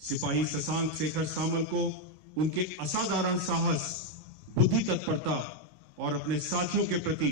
सिपाही शशांक शेखर सामल को उनके असाधारण साहस, बुद्धि तत्परता और अपने साथियों के प्रति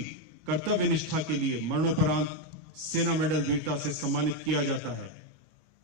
कर्तव्य निष्ठा के लिए मरणोपरांत सेना मेडल वीरता से सम्मानित किया जाता है।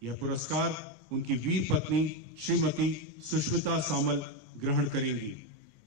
यह पुरस्कार उनकी वीर पत्नी श्रीमती सुष्मिता सामल ग्रहण करेंगी।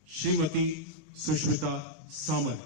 श्रीमती सुष्मिता सामल।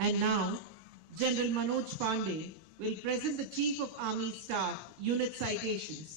And now, General Manoj Pandey will present the Chief of Army Staff Unit Citations.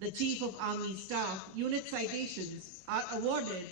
The Chief of Army Staff Unit Citations are awarded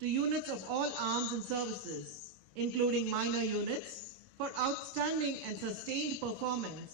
to units of all arms and services, including minor units, for outstanding and sustained performance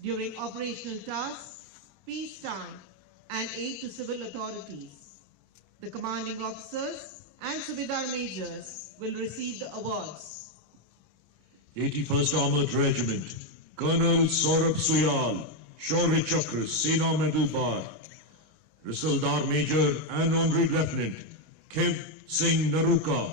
during operational tasks, peacetime, and aid to civil authorities. The commanding officers and Subedar Majors will receive the awards. 81st Armored Regiment, Colonel Saurabh Suyal, Shaurya Chakra, Sena Medal Bar, Risaldar Major and Honorary Lieutenant, Kev Singh Naruka.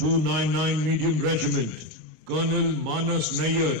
(299) Medium Regiment, Colonel Manas Nayyar,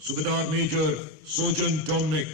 Subedar Major Sojan Dominic.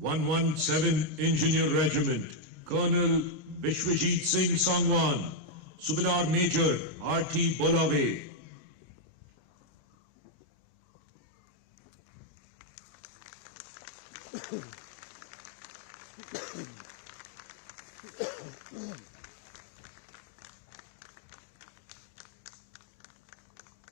(117) Engineer Regiment, Colonel Vishwajit Singh Sangwan, Subedar Major R.T. Bolave.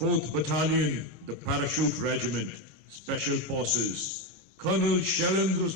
(4th Battalion, the Parachute Regiment, Special Forces, Colonel Shailendra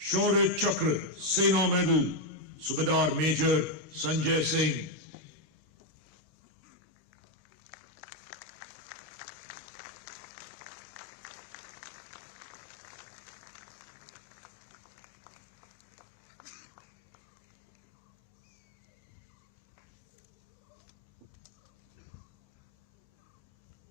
Shaurya Chakra, Sena Medal, Subedar Major Sanjay Singh.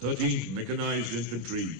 (13th Mechanized Infantry,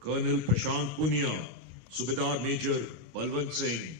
Colonel Prashant Punia, Subedar Major Balwant Singh.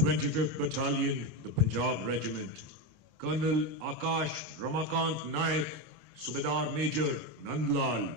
(25th Battalion, the Punjab Regiment, Colonel Akash Ramakant Naik, Subedar Major Nandlal.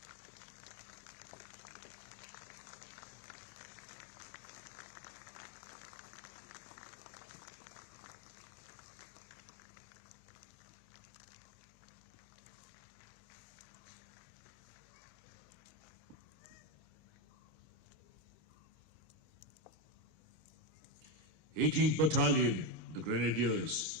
(18th Battalion, the Grenadiers,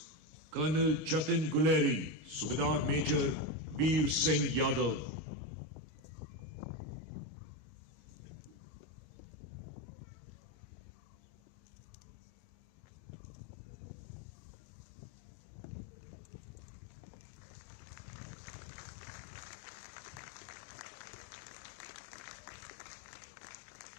Colonel Jatin Guleri, Subedar Major Veer Singh Yadav.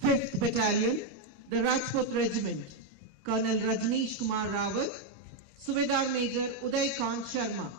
Fifth Battalion, the Rajput Regiment, Colonel Rajneesh Kumar Rawat, Subedar Major Uday Kant Sharma.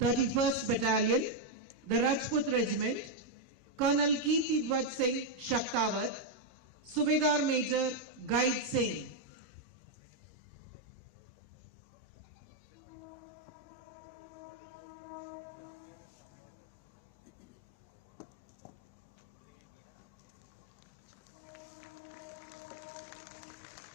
31st Battalion, the Rajput Regiment, Colonel Kirti Dwaj Singh Shaktawat, Subedar Major Guide Singh.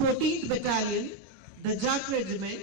Fourteenth Battalion, the Jat Regiment,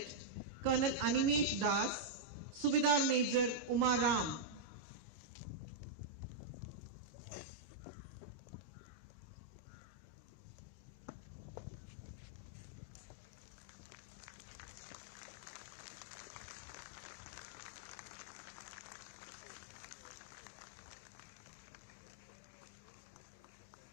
Colonel Animesh Das, Subedar Major Umar Ram.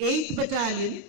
Eighth Battalion,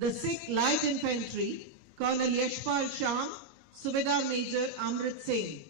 the Sikh Light Infantry, Colonel Yashpal Sham, Subedar Major Amrit Singh.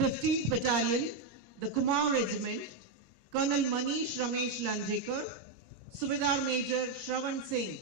Fifteenth Battalion, the Kumar Regiment, Colonel Manish Ramesh Lanjekar, Subedar Major Shravan Singh.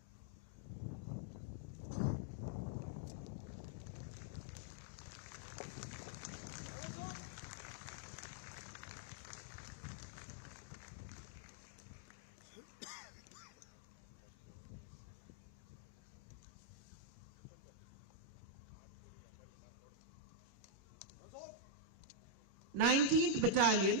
Nineteenth Battalion,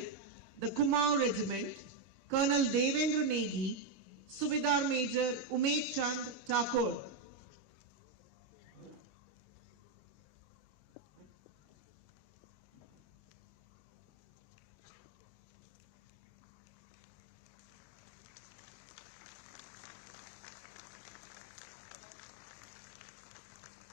the Kumar Regiment, Colonel Devendra Negi, Subedar Major Umed Chand Thakur.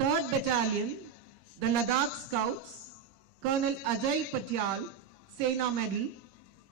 Third Battalion, the Ladakh Scouts, Colonel Ajay Patyal, Sena Medal,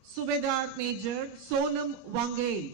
Subedar Major Sonam Wangale.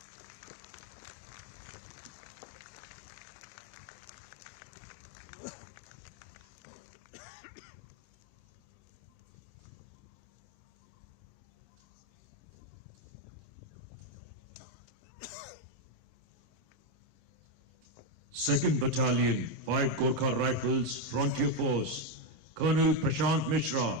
Second Battalion, 5 Gorkha Rifles, Frontier Force, Colonel Prashant Mishra,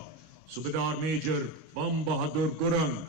Subedar Major Bam Bahadur Gurung.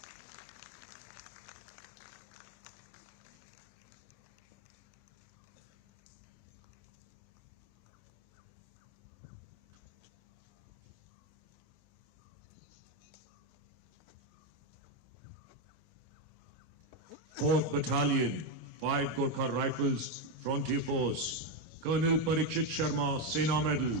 Fourth Battalion, 5 Gorkha Rifles, Frontier Force, Colonel Parikshit Sharma, Sena Medal,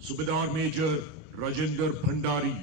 Subedar Major Rajinder Bhandari.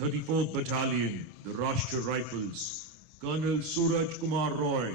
34th Battalion, the Rashtra Rifles, Colonel Suraj Kumar Roy,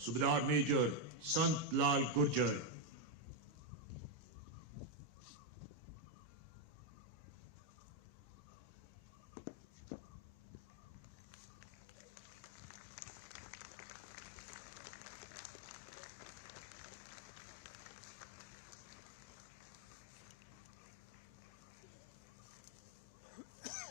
Subedar Major Sant Lal Gurjar.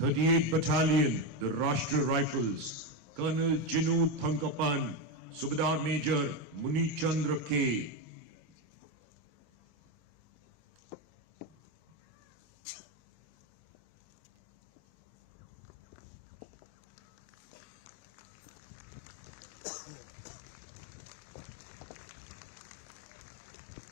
th Battalion, the Rashtra Rifles, Colonel Jinu Thankapan, Subedar Major Muni Chandra K.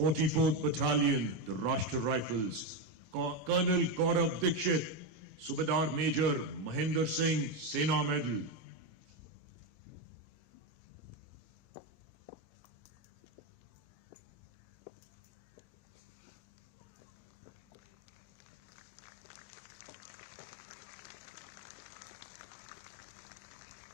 44th Battalion, the Rashtra Rifles, Colonel Gaurav Dikshit, Subedar Major Mahinder Singh, Sena Medal.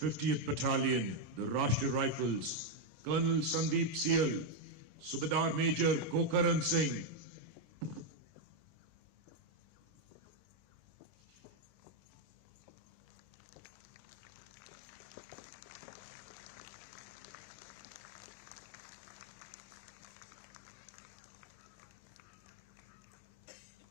th Battalion, the Rashtra Rifles, Colonel Sandeep Sial, Subedar Major Gokaran Singh.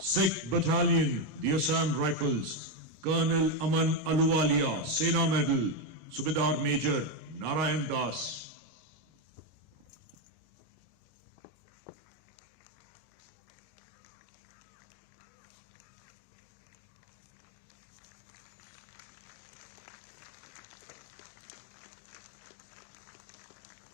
Sixth Battalion, the Assam Rifles, Colonel Aman Aluwalia, Sena Medal, Subedar Major Narayan Das.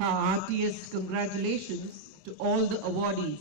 Our heartiest congratulations to all the awardees.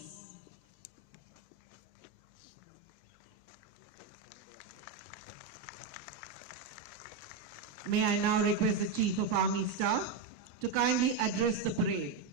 May I now request the Chief of Army Staff to kindly address the parade.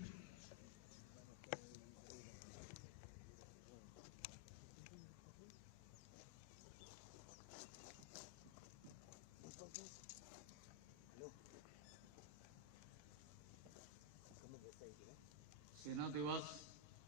सेना दिवस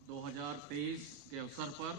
2023 के अवसर पर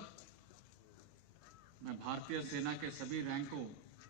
मैं भारतीय सेना के सभी रैंकों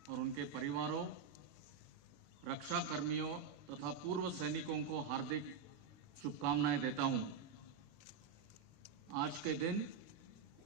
और उनके परिवारों, रक्षा कर्मियों तथा पूर्व सैनिकों को हार्दिक शुभकामनाएं देता हूं। आज के दिन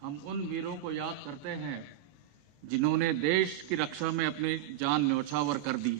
हम उन वीरों को याद करते हैं जिन्होंने देश की रक्षा में अपनी जान न्यौछावर कर दी।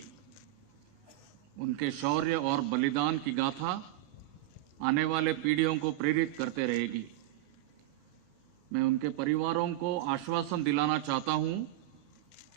उनके शौर्य और बलिदान की गाथा आने वाले पीढ़ियों को प्रेरित करते रहेगी। मैं उनके परिवारों को आश्वासन दिलाना चाहता हूं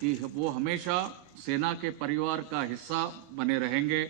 कि वो हमेशा सेना के परिवार का हिस्सा बने रहेंगे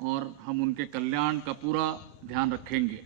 और हम उनके कल्याण का पूरा ध्यान रखेंगे।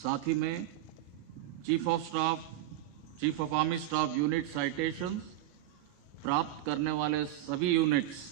साथ ही में chief of army staff unit citations प्राप्त करने वाले सभी यूनिट्स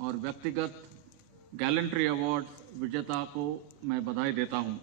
और व्यक्तिगत गैलेंट्री अवार्ड विजेता को मैं बधाई देता हूं।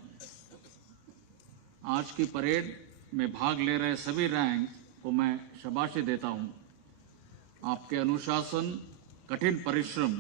आज की परेड में भाग ले रहे सभी रैंक को मैं शाबाशी देता हूं। आपके अनुशासन, कठिन परिश्रम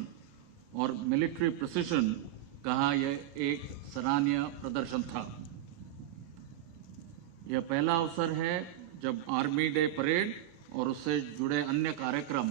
और मिलिट्री प्रिसिशन का यह एक सराहनीय प्रदर्शन था। यह पहला अवसर है जब आर्मी डे परेड और उससे जुड़े अन्य कार्यक्रम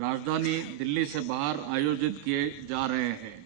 राजधानी दिल्ली से बाहर आयोजित किए जा रहे हैं।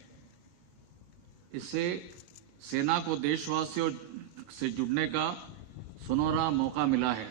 इससे सेना को देशवासियों से जुड़ने का सुनहरा मौका मिला है।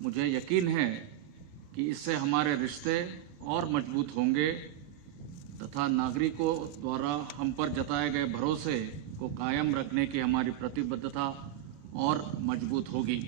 मुझे यकीन है कि इससे हमारे रिश्ते और मजबूत होंगे तथा नागरिकों द्वारा हम पर जताए गए भरोसे को कायम रखने की हमारी प्रतिबद्धता और मजबूत होगी।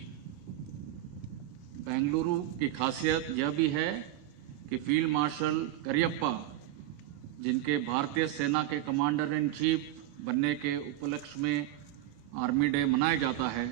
बेंगलुरु की खासियत यह भी है कि फील्ड मार्शल करियप्पा, जिनके भारतीय सेना के कमांडर इन चीफ बनने के उपलक्ष्य में आर्मी डे मनाया जाता है,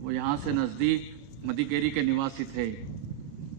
वो यहाँ से नज़दीक मदिकेरी के निवासी थे।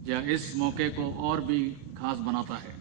यह इस मौके को और भी खास बनाता है।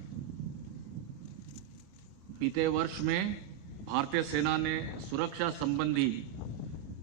बीते वर्ष में भारतीय सेना ने सुरक्षा संबंधी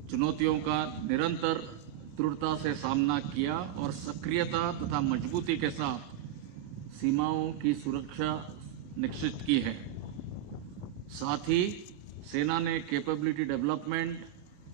चुनौतियों का निरंतर दृढ़ता से सामना किया और सक्रियता तथा मजबूती के साथ सीमाओं की सुरक्षा निश्चित की है। साथ ही सेना ने कैपेबिलिटी डेवलपमेंट,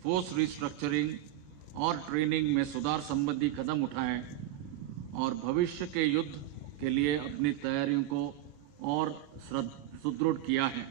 फोर्स रिस्ट्रक्चरिंग और ट्रेनिंग में सुधार संबंधी कदम उठाए और भविष्य के युद्ध के लिए अपनी तैयारियों को और सुदृढ़ किया है।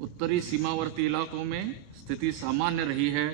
उत्तरी सीमावर्ती इलाकों में स्थिति सामान्य रही है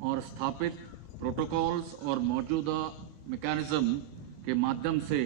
और स्थापित प्रोटोकॉल्स और मौजूदा मैकेनिज्म के माध्यम से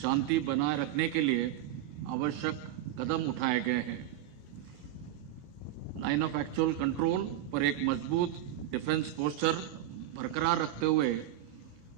शांति बनाए रखने के लिए आवश्यक कदम उठाए गए हैं। लाइन ऑफ एक्चुअल कंट्रोल पर एक मजबूत डिफेंस पोस्चर बरकरार रखते हुए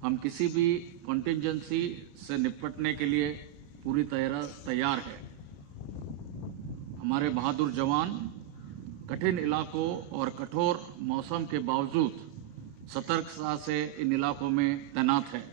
हम किसी भी कॉन्टिंजेंसी से निपटने के लिए पूरी तरह तैयार है। हमारे बहादुर जवान कठिन इलाकों और कठोर मौसम के बावजूद सतर्कता से इन इलाकों में तैनात है।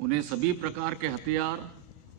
उन्हें सभी प्रकार के हथियार,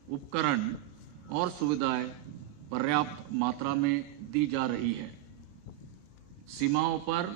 उपकरण और सुविधाएं पर्याप्त मात्रा में दी जा रही है। सीमाओं पर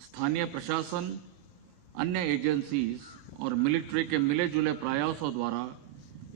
स्थानीय प्रशासन, अन्य एजेंसीज और मिलिट्री के मिले जुले प्रयासों द्वारा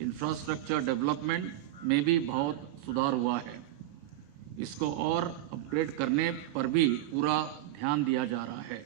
इंफ्रास्ट्रक्चर डेवलपमेंट में भी बहुत सुधार हुआ है। इसको और अपग्रेड करने पर भी पूरा ध्यान दिया जा रहा है।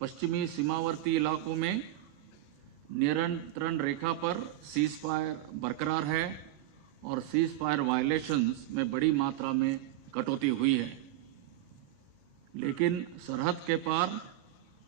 पश्चिमी सीमावर्ती इलाकों में नियंत्रण रेखा पर सीज फायर बरकरार है और सीज फायर वायलेशंस में बड़ी मात्रा में कटौती हुई है, लेकिन सरहद के पार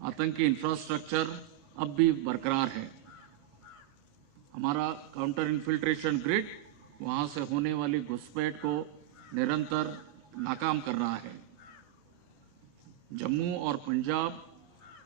आतंकी इंफ्रास्ट्रक्चर अब भी बरकरार है। हमारा काउंटर इन्फिल्ट्रेशन ग्रिड वहां से होने वाली घुसपैठ को निरंतर नाकाम कर रहा है। जम्मू और पंजाब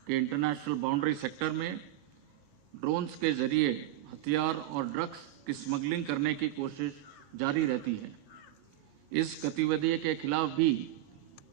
के इंटरनेशनल बाउंड्री सेक्टर में ड्रोन्स के जरिए हथियार और ड्रग्स की स्मगलिंग करने की कोशिश जारी रहती है। इस गतिविधि के खिलाफ भी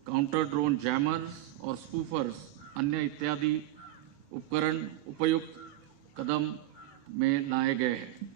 काउंटर ड्रोन जैमर्स और स्पूफर्स अन्य इत्यादि उपकरण उपयुक्त कदम में लाए गए हैं।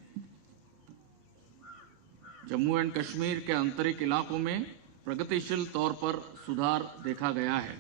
जम्मू एंड कश्मीर के आंतरिक इलाकों में प्रगतिशील तौर पर सुधार देखा गया है।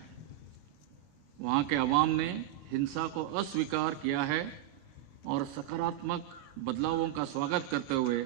वहां के अवाम ने हिंसा को अस्वीकार किया है और सकारात्मक बदलावों का स्वागत करते हुए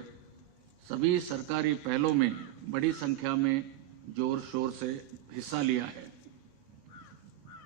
सभी सरकारी पहलों में बड़ी संख्या में जोर शोर से हिस्सा लिया है।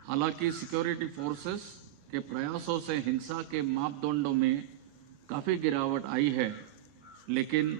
हालांकि सिक्योरिटी फोर्सेस के प्रयासों से हिंसा के मापदंडों में काफ़ी गिरावट आई है, लेकिन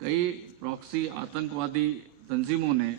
कई प्रॉक्सी आतंकवादी तंजीमों ने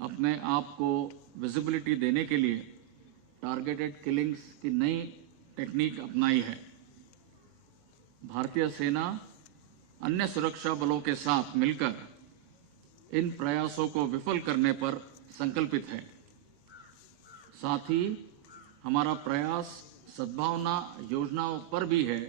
अपने आप को विजिबिलिटी देने के लिए टारगेटेड किलिंग्स की नई टेक्निक अपनाई है। भारतीय सेना अन्य सुरक्षा बलों के साथ मिलकर इन प्रयासों को विफल करने पर संकल्पित है। साथ ही हमारा प्रयास सद्भावना योजनाओं पर भी है,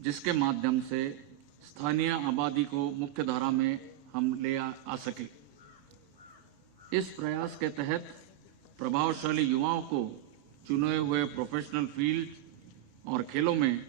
जिसके माध्यम से स्थानीय आबादी को मुख्य धारा में हम ले आ सके। इस प्रयास के तहत प्रभावशाली युवाओं को चुने हुए प्रोफेशनल फील्ड और खेलों में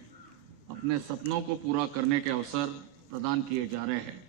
अपने सपनों को पूरा करने के अवसर प्रदान किए जा रहे हैं।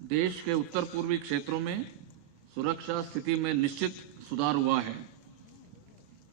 देश के उत्तर पूर्वी क्षेत्रों में सुरक्षा स्थिति में निश्चित सुधार हुआ है।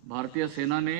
भारतीय सेना ने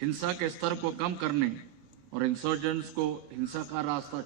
हिंसा के स्तर को कम करने और इंसर्जेंट्स को हिंसा का रास्ता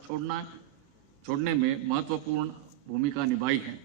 छोड़ने में महत्वपूर्ण भूमिका निभाई है।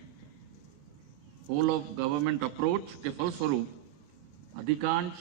होल ऑफ गवर्नमेंट अप्रोच के फलस्वरूप अधिकांश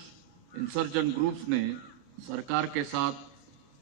इंसर्जेंट ग्रुप्स ने सरकार के साथ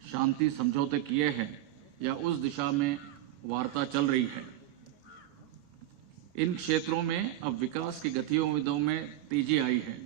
शांति समझौते किए हैं या उस दिशा में वार्ता चल रही है। इन क्षेत्रों में अब विकास की गतिविधियों में तेजी आई है।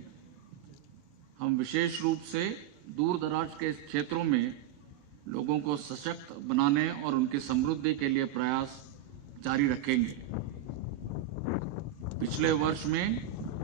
हम विशेष रूप से दूर दराज के क्षेत्रों में लोगों को सशक्त बनाने और उनकी समृद्धि के लिए प्रयास जारी रखेंगे। पिछले वर्ष में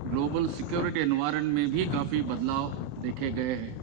ग्लोबल सिक्योरिटी एनवायरनमेंट में भी काफी बदलाव देखे गए हैं।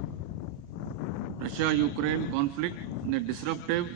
रशिया यूक्रेन कॉन्फ्लिक्ट ने डिसरप्टिव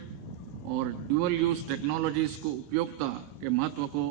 और ड्यूअल यूज टेक्नोलॉजीज को उपयोगिता के महत्व को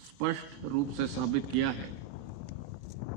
स्पष्ट रूप से साबित किया है।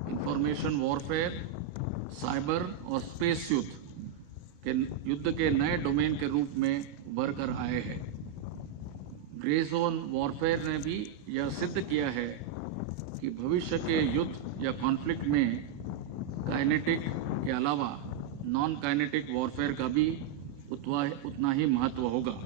इंफॉर्मेशन वॉरफेयर, साइबर और स्पेस युद्ध के नए डोमेन के रूप में उभर कर आए हैं। ग्रे जोन वॉरफेयर ने भी यह सिद्ध किया है कि भविष्य के युद्ध या कॉन्फ्लिक्ट में काइनेटिक के अलावा नॉन काइनेटिक वॉरफेयर का भी उतना ही महत्व होगा।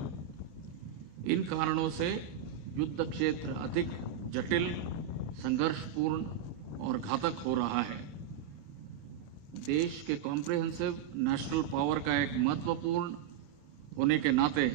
इन कारणों से युद्ध क्षेत्र अधिक जटिल, संघर्षपूर्ण और घातक हो रहा है। देश के कॉम्प्रिहेंसिव नेशनल पावर का एक महत्वपूर्ण होने के नाते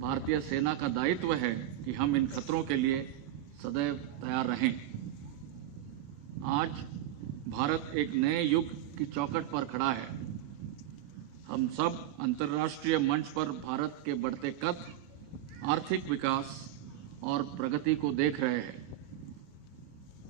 भारतीय सेना का दायित्व है कि हम इन खतरों के लिए सदैव तैयार रहें। आज भारत एक नए युग की चौखट पर खड़ा है। हम सब अंतर्राष्ट्रीय मंच पर भारत के बढ़ते कद, आर्थिक विकास और प्रगति को देख रहे हैं।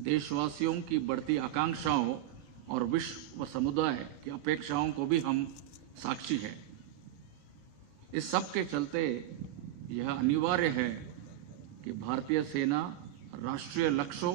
देशवासियों की बढ़ती आकांक्षाओं और विश्व समुदाय की अपेक्षाओं को भी हम साक्षी हैं। इस सब के चलते यह अनिवार्य है कि भारतीय सेना राष्ट्रीय लक्ष्यों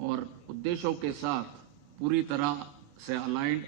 और उद्देश्यों के साथ पूरी तरह से अलाइंड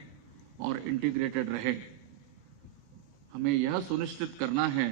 और इंटीग्रेटेड रहे। हमें यह सुनिश्चित करना है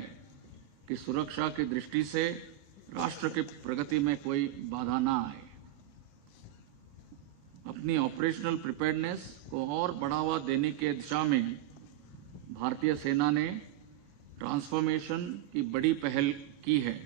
कि सुरक्षा की दृष्टि से राष्ट्र की प्रगति में कोई बाधा ना आए। अपनी ऑपरेशनल प्रिपेयर्डनेस को और बढ़ावा देने के दिशा में भारतीय सेना ने ट्रांसफॉर्मेशन की बड़ी पहल की है,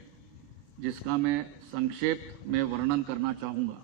जिसका मैं संक्षेप में वर्णन करना चाहूँगा।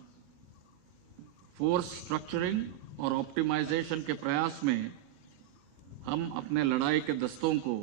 फोर्स स्ट्रक्चरिंग और ऑप्टिमाइजेशन के प्रयास में हम अपने लड़ाई के दस्तों को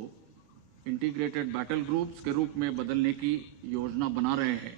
इंटीग्रेटेड बैटल ग्रुप्स के रूप में बदलने की योजना बना रहे हैं,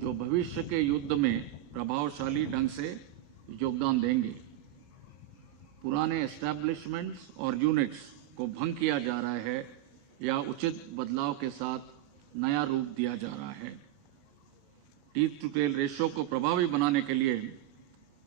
जो भविष्य के युद्ध में प्रभावशाली ढंग से योगदान देंगे। पुराने एस्टैब्लिशमेंट्स और यूनिट्स को भंग किया जा रहा है या उचित बदलाव के साथ नया रूप दिया जा रहा है। टीथ टू टेल रेशियो को प्रभावी बनाने के लिए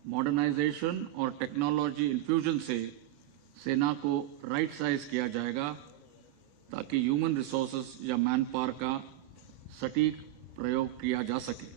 मॉडर्नाइजेशन और टेक्नोलॉजी इन्फ्यूजन से सेना को राइट साइज किया जाएगा, ताकि ह्यूमन रिसोर्सेज या मैन पावर का सटीक प्रयोग किया जा सके।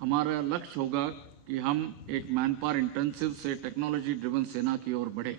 हमारा लक्ष्य होगा कि हम एक मैन पावर इंटेंसिव से टेक्नोलॉजी ड्रिवन सेना की ओर बढ़े।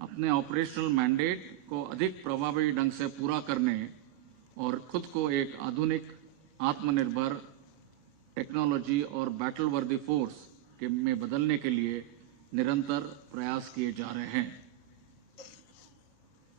अपने ऑपरेशनल मैंडेट को अधिक प्रभावी ढंग से पूरा करने और खुद को एक आधुनिक, आत्मनिर्भर, टेक्नोलॉजी और बैटल वर्दी फोर्स में बदलने के लिए निरंतर प्रयास किए जा रहे हैं।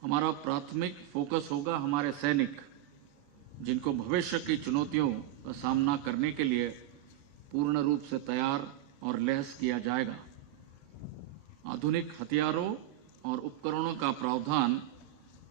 हमारा प्राथमिक फोकस होगा हमारे सैनिक, जिनको भविष्य की चुनौतियों का सामना करने के लिए पूर्ण रूप से तैयार और लैस किया जाएगा। आधुनिक हथियारों और उपकरणों का प्रावधान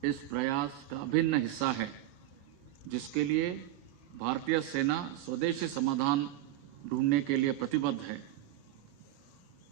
इस प्रयास का अभिन्न हिस्सा है, जिसके लिए भारतीय सेना स्वदेशी समाधान ढूंढने के लिए प्रतिबद्ध है।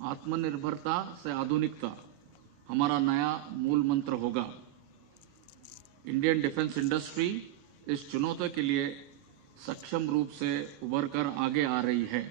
आत्मनिर्भरता से आधुनिकता हमारा नया मूल मंत्र होगा। इंडियन डिफेंस इंडस्ट्री इस चुनौती के लिए सक्षम रूप से उभरकर आगे आ रही है।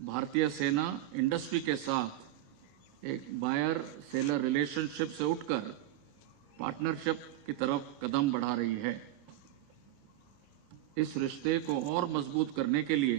भारतीय सेना इंडस्ट्री के साथ एक बायर सेलर रिलेशनशिप से उठकर पार्टनरशिप की तरफ कदम बढ़ा रही है। इस रिश्ते को और मजबूत करने के लिए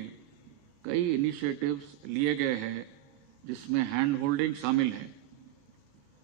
कई इनिशिएटिव्स लिए गए हैं, जिसमें हैंड होल्डिंग शामिल है।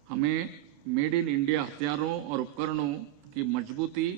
हमें मेड इन इंडिया हथियारों और उपकरणों की मजबूती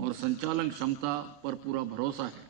और संचालन क्षमता पर पूरा भरोसा है।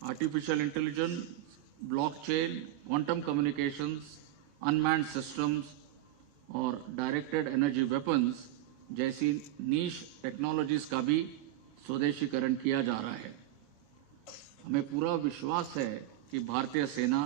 Artificial intelligence, blockchain, quantum communications, unmanned systems और डायरेक्टेड एनर्जी वेपन्स जैसी नीश टेक्नोलॉजीज का भी स्वदेशीकरण किया जा रहा है। हमें पूरा विश्वास है कि भारतीय सेना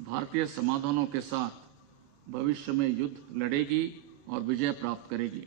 भारतीय समाधानों के साथ भविष्य में युद्ध लड़ेगी और विजय प्राप्त करेगी।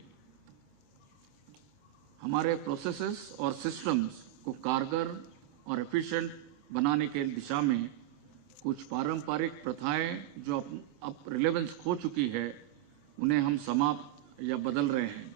हमारे प्रोसेसेस और सिस्टम्स को कारगर और एफिशिएंट बनाने के दिशा में कुछ पारंपरिक प्रथाएं जो अब रिलेवेंस खो चुकी है, उन्हें हम समाप्त या बदल रहे हैं।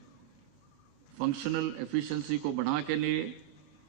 फंक्शनल एफिशिएंसी को बढ़ाने के लिए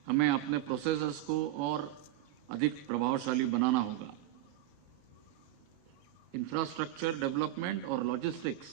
हमें अपने प्रोसेसेस को और अधिक प्रभावशाली बनाना होगा। इंफ्रास्ट्रक्चर डेवलपमेंट और लॉजिस्टिक्स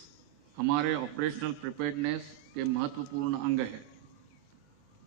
हमारे ऑपरेशनल प्रिपेयर्डनेस के महत्वपूर्ण अंग है।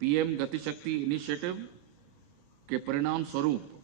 पीएम गतिशक्ति इनिशिएटिव के परिणाम स्वरूप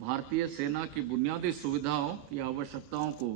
भारतीय सेना की बुनियादी सुविधाओं की आवश्यकताओं को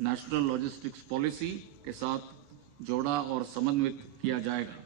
नेशनल लॉजिस्टिक्स पॉलिसी के साथ जोड़ा और समन्वित किया जाएगा।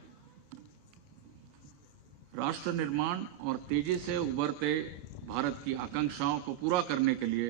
राष्ट्र निर्माण और तेजी से उभरते भारत की आकांक्षाओं को पूरा करने के लिए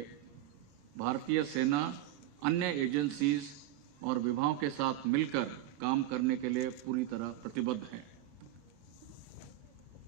भारतीय सेना अन्य एजेंसीज और विभागों के साथ मिलकर काम करने के लिए पूरी तरह प्रतिबद्ध है।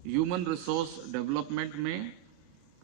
ह्यूमन रिसोर्स डेवलपमेंट में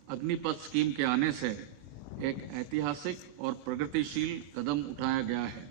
अग्निपथ स्कीम के आने से एक ऐतिहासिक और प्रगतिशील कदम उठाया गया है।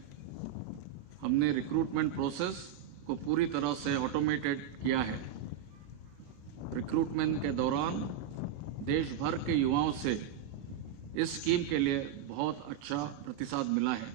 हमने रिक्रूटमेंट प्रोसेस को पूरी तरह से ऑटोमेटेड किया है। रिक्रूटमेंट के दौरान देश भर के युवाओं से इस स्कीम के लिए बहुत अच्छा प्रतिसाद मिला है।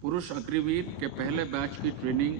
पुरुष अग्निवीर के पहले बैच की ट्रेनिंग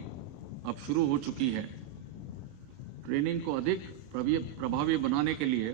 अब शुरू हो चुकी है। ट्रेनिंग को अधिक प्रभावी बनाने के लिए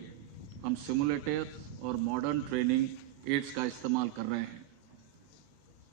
हम सिमुलेटर्स और मॉडर्न ट्रेनिंग एड्स का इस्तेमाल कर रहे हैं।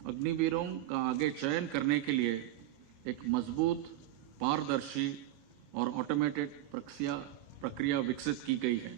अग्निवीरों का आगे चयन करने के लिए एक मजबूत, पारदर्शी और ऑटोमेटेड प्रक्रिया विकसित की गई है।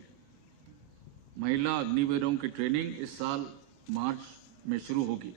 महिला अग्निवीरों की ट्रेनिंग इस साल मार्च में शुरू होगी।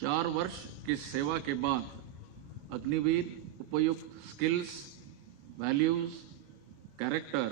4 वर्ष की सेवा के बाद अग्निवीर उपयुक्त skills, values, character,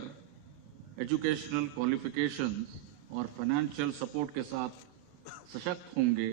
educational qualifications और फाइनेंशियल सपोर्ट के साथ सशक्त होंगे,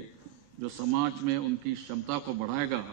जो समाज में उनकी क्षमता को बढ़ाएगा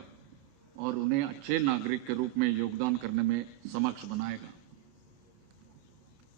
और उन्हें अच्छे नागरिक के रूप में योगदान करने में सक्षम बनाएगा।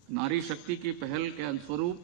नारी शक्ति की पहल के अनुस्वरूप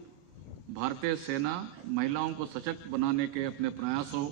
भारतीय सेना महिलाओं को सशक्त बनाने के अपने प्रयासों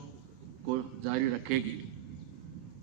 को जारी रखेगी।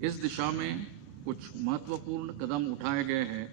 इस दिशा में कुछ महत्वपूर्ण कदम उठाए गए हैं,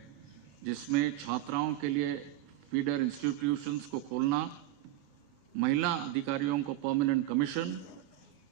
जिसमें छात्राओं के लिए फीडर इंस्टीट्यूशंस को खोलना, महिला अधिकारियों को परमानेंट कमीशन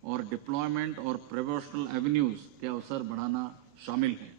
और डिप्लॉयमेंट और प्रोफेशनल एवेन्यूज के अवसर बढ़ाना शामिल है।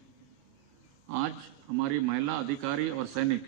आज हमारी महिला अधिकारी और सैनिक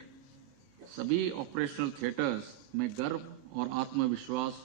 सभी ऑपरेशनल थिएटर्स में गर्व और आत्मविश्वास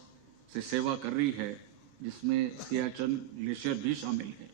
से सेवा कर रही है, जिसमें सियाचिन ग्लेशियर भी शामिल है।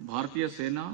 भारतीय सेना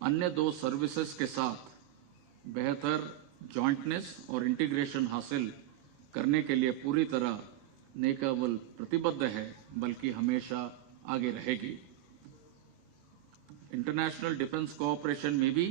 अन्य 2 सर्विसेज के साथ बेहतर जॉइंटनेस और इंटीग्रेशन हासिल करने के लिए पूरी तरह न केवल प्रतिबद्ध है, बल्कि हमेशा आगे रहेगी। इंटरनेशनल डिफेंस कोऑपरेशन में भी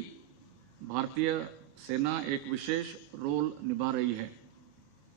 भारतीय सेना एक विशेष रोल निभा रही है।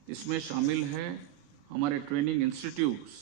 इसमें शामिल है हमारे ट्रेनिंग इंस्टीट्यूट्स,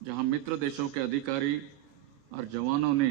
जहां मित्र देशों के अधिकारी और जवानों ने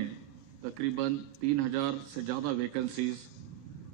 तकरीबन 3000 से ज़्यादा वैकेंसीज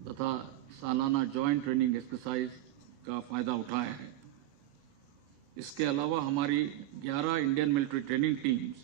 तथा सालाना जॉइंट ट्रेनिंग एक्सरसाइज का फ़ायदा उठाया है। इसके अलावा हमारी 11 इंडियन मिलिट्री ट्रेनिंग टीम्स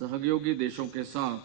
सहयोगी देशों के साथ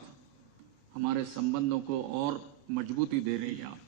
हमारे संबंधों को और मजबूती दे रही है।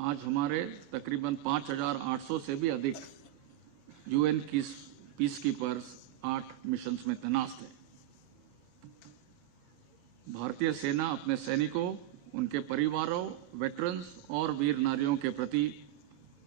आज हमारे तकरीबन 5800 से भी अधिक यूएन की पीस कीपर्स 8 मिशंस में तैनात हैं। भारतीय सेना अपने सैनिकों, उनके परिवारों, वेटरन्स और वीर नारियों के प्रति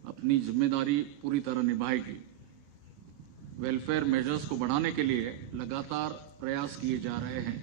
अपनी जिम्मेदारी पूरी तरह निभाएगी। वेलफेयर मेजर्स को बढ़ाने के लिए लगातार प्रयास किए जा रहे हैं।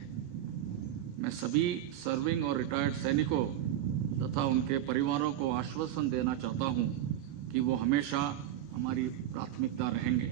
मैं सभी सर्विंग और रिटायर्ड सैनिकों तथा उनके परिवारों को आश्वासन देना चाहता हूं कि वो हमेशा हमारी प्राथमिकता रहेंगे।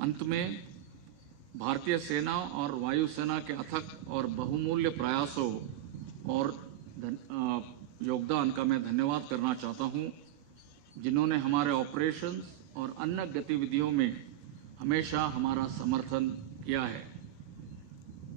अंत में भारतीय सेना और वायुसेना के अथक और बहुमूल्य प्रयासों और योगदान का मैं धन्यवाद करना चाहता हूं, जिन्होंने हमारे ऑपरेशंस और अन्य गतिविधियों में हमेशा हमारा समर्थन किया है।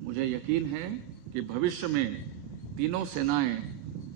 मुझे यकीन है कि भविष्य में तीनों सेनाएं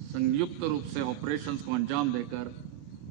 संयुक्त रूप से ऑपरेशंस को अंजाम देकर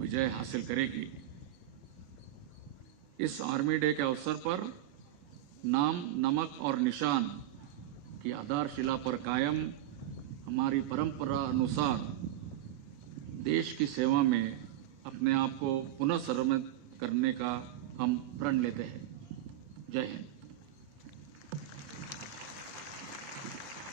विजय हासिल करेगी। इस आर्मी डे के अवसर पर नाम, नमक और निशान की आधारशिला पर कायम हमारी परंपरा अनुसार देश की सेवा में अपने आप को पुनः समर्पित करने का हम प्रण लेते हैं। जय हिंद।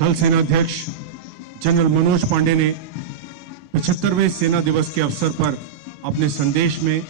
थल सेनाध्यक्ष जनरल मनोज पांडे ने 75वें सेना दिवस के अवसर पर अपने संदेश में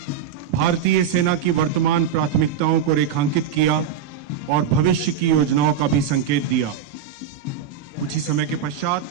भारतीय सेना की वर्तमान प्राथमिकताओं को रेखांकित किया और भविष्य की योजनाओं का भी संकेत दिया। कुछ ही समय के पश्चात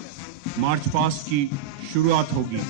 मार्च पास्ट की शुरुआत होगी।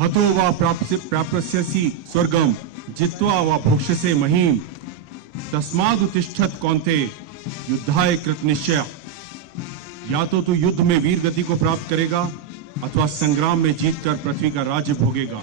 हतो वा प्राप्स्यसि स्वर्गम जित्वा वा भोक्ष्यसे महीम तस्मादुत्तिष्ठत कौन्ते युद्धाय कृत निश्चय। या तो तू युद्ध में वीर गति को प्राप्त करेगा अथवा संग्राम में जीतकर पृथ्वी का राज्य भोगेगा।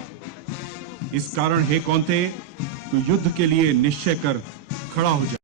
इस कारण हे कौन्ते, तू युद्ध के लिए निश्चय कर खड़ा हो जा।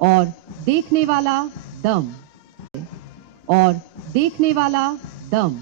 और देखने वाला दम, और देखने वाला दम।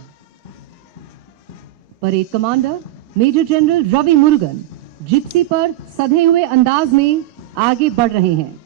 Parade commander major general Ravi Murugan Gypsy पर सधे हुए अंदाज में आगे बढ़ रहे हैं।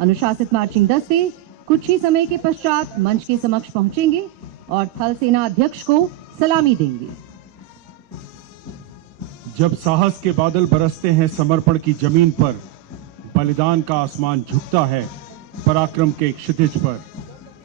अनुशासित मार्चिंग दस्ते कुछ ही समय के पश्चात मंच के समक्ष पहुंचेंगे और थल सेना अध्यक्ष को सलामी देंगे। जब साहस के बादल बरसते हैं समर्पण की जमीन पर, बलिदान का आसमान झुकता है पराक्रम के क्षितिज पर,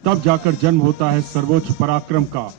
तब जाकर जन्म होता है सर्वोच्च पराक्रम का।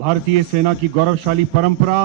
भारतीय सेना की गौरवशाली परंपरा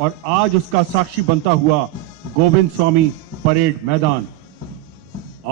और आज उसका साक्षी बनता हुआ गोविंद स्वामी परेड मैदान।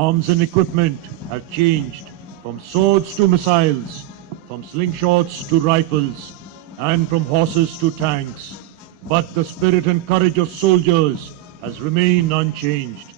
Arms and equipment have changed from swords to missiles, from slingshots to rifles, and from horses to tanks. But the spirit and courage of soldiers has remained unchanged.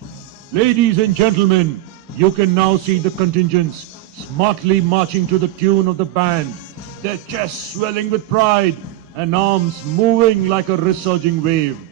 Ladies and gentlemen, you can now see the contingents smartly marching to the tune of the band, their chests swelling with pride and arms moving like a resurging wave.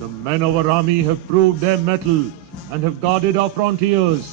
The men of our army have proved their mettle and have guarded our frontiers,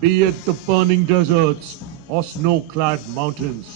be it the burning deserts or snow-clad mountains,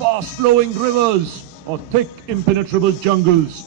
fast-flowing rivers or thick impenetrable jungles.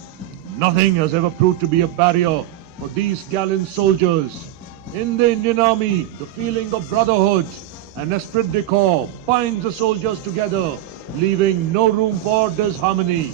Nothing has ever proved to be a barrier for these gallant soldiers. In the Indian Army, the feeling of brotherhood and esprit de corps binds the soldiers together, leaving no room for disharmony.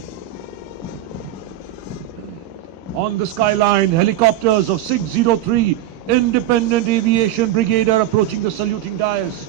On the skyline, helicopters of 603 Independent Aviation Brigade are approaching the saluting dais.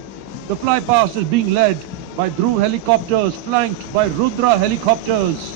The flypast is being led by Dhruv helicopters flanked by Rudra helicopters.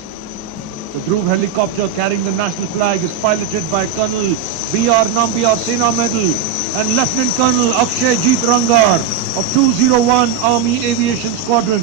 The Dhruv helicopter carrying the national flag is piloted by Colonel B.R. Nambiar Sena Medal and Lieutenant Colonel Akshay Jeet Rangar of 201 Army Aviation Squadron,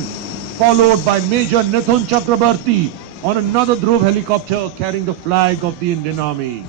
followed by Major Nithun Chakrabarti on another Dhruv helicopter carrying the flag of the Indian Army.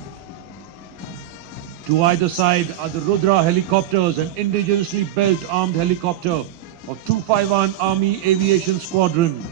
To either side are the Rudra helicopters, an indigenously built armed helicopter of 251 Army Aviation Squadron.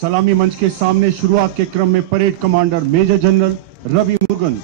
सलामी मंच के सामने शुरुआत के क्रम में parade commander major general Ravi Murugan.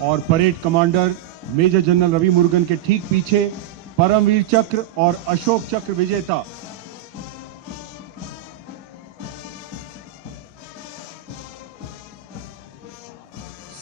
और parade commander major general Ravi Murugan के ठीक पीछे परमवीर चक्र और अशोक चक्र विजेता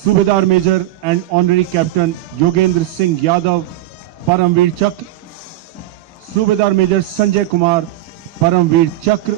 Subedar major and honorary captain Yogendra Singh Yadav Paramvir Chakra, Subedar major Sanjay Kumar Paramvir चक्र,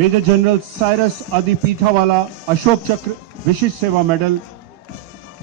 मेजर जनरल साइरस आदि पीठावाला अशोक चक्र विशिष्ट सेवा मेडल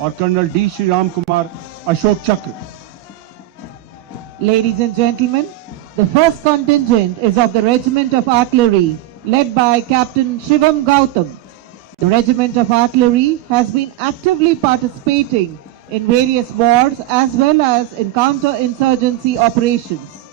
और कर्नल डी श्री राम कुमार अशोक चक्र। Ladies and gentlemen, the first contingent is of the Regiment of Artillery, led by Captain Shivam Gautam. The Regiment of Artillery has been actively participating in various wars as well as in counter-insurgency operations.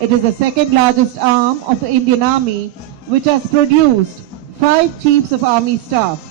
It is the second largest arm of the Indian Army, which has produced 5 Chiefs of Army Staff.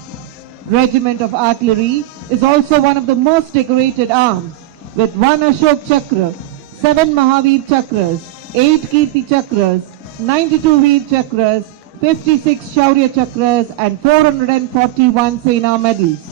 Regiment of Artillery is also one of the most decorated arms, with 1 Ashok Chakra, 7 Mahavir Chakras, 8 Kirti Chakras, 92 Veer Chakras, 56 Shaurya Chakras and 441 Sena medals.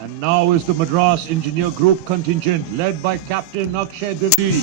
And now is the Madras Engineer Group contingent led by Captain Akshay Devi.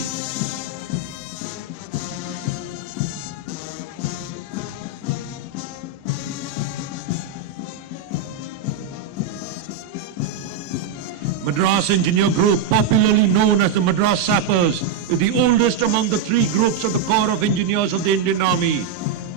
Madras Engineer Group, popularly known as the Madras Sappers, is the oldest among the 3 groups of the Corps of Engineers of the Indian Army.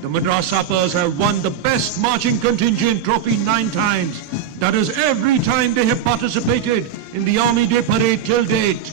The Madras Sappers have won the Best Marching Contingent trophy 9 times. That is, every time they have participated in the Army Day Parade till date.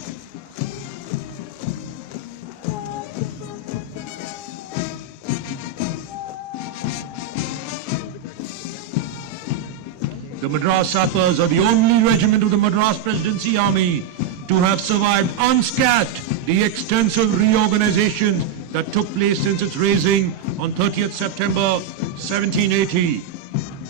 The Madras Sappers are the only regiment of the Madras Presidency Army to have survived unscathed the extensive reorganization that took place since its raising on 30th September 1780,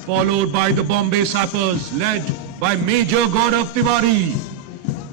followed by the Bombay Sappers led by Major Gaurav Tiwari.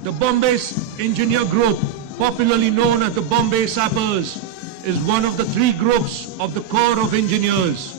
The Bombay Engineer Group, popularly known as the Bombay Sappers, is one of the 3 groups of the Corps of Engineers.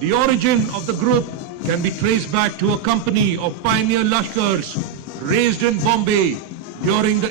The origin of the group can be traced back to a company of pioneer Lashkars raised in Bombay during the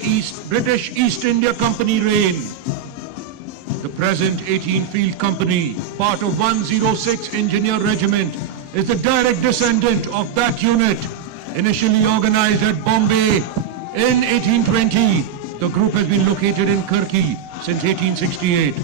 British East India Company reign. The present 18 Field Company, part of 106 Engineer Regiment, is the direct descendant of that unit. Initially organized at Bombay in 1820, the group has been located in Karki since 1868.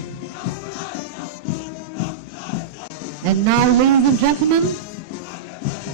And now, ladies and gentlemen,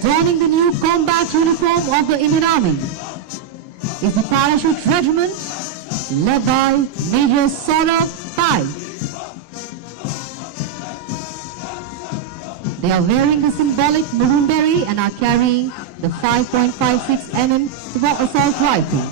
donning the new combat uniform of the Indian Army is the Parachute Regiment led by Major Saurabh Pai. They are wearing the symbolic maroon beret and are carrying the 5.56 mm assault rifle.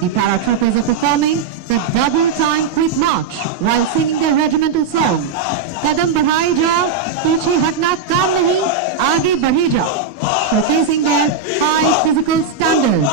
The paratroopers are performing the double time quick march while singing their regimental song, Kadam Badhai Jao, Piche Hatna Kaam Nahi, Aage Badhe Jao, showcasing their high physical standards.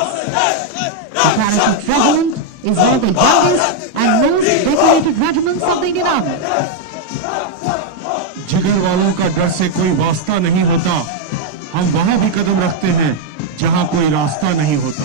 The Parachute Regiment is one of the youngest and most decorated regiments of the Indian Army. जिगर वालों का डर से कोई वास्ता नहीं होता, हम वहां भी कदम रखते हैं जहां कोई रास्ता नहीं होता.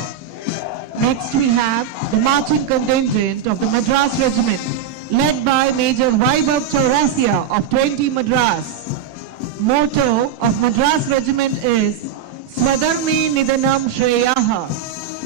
Next we have the marching contingent of the Madras Regiment, led by Major Vaibhav Chaurasia of 20 Madras. Motto of Madras Regiment is Swadharme Nidanam Shreyaha,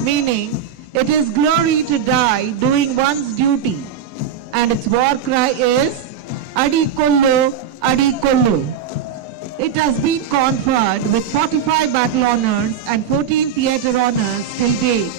meaning it is glory to die doing one's duty. and its war cry is Adi Kollu, Adi Kollu. It has been conferred with 45 battle honors and 14 theatre honors till date.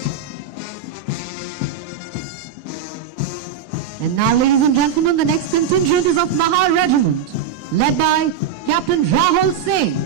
And now, ladies and gentlemen, the next contingent is of Mahar Regiment, led by Captain Rahul Singh.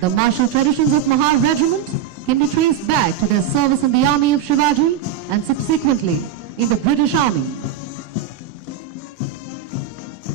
The martial traditions of Mahar Regiment can be traced back to their service in the army of Shivaji and subsequently in the British Army.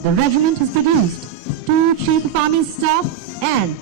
The regiment has produced 2 Chief of Army Staff and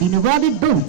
been awarded both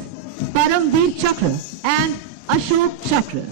Param Veer Chakra and Ashok Chakra.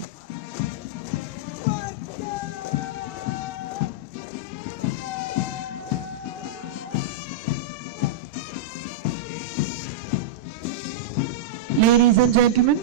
Ladies and gentlemen,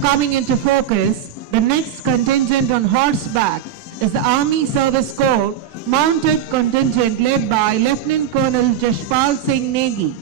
coming into focus, the next contingent on horseback is the Army Service Corps mounted contingent led by Lieutenant Colonel Jashpal Singh Negi.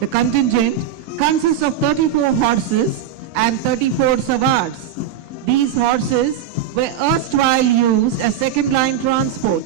The contingent consists of 34 horses and 34 savars. These horses were erstwhile used as second-line transport.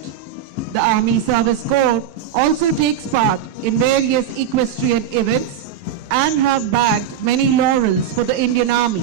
The Army Service Corps also takes part in various equestrian events and have bagged many laurels for the Indian Army.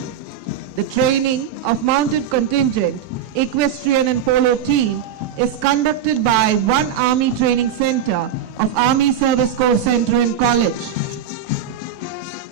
The training of mounted contingent, equestrian and polo team is conducted by one Army Training Center of Army Service Corps Center and College.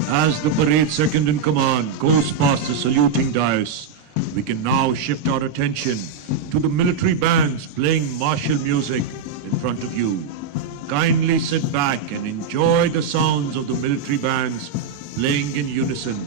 As the parade second in command goes past the saluting dais, we can now shift our attention to the military bands playing martial music in front of you. Kindly sit back and enjoy the sounds of the military bands playing in unison.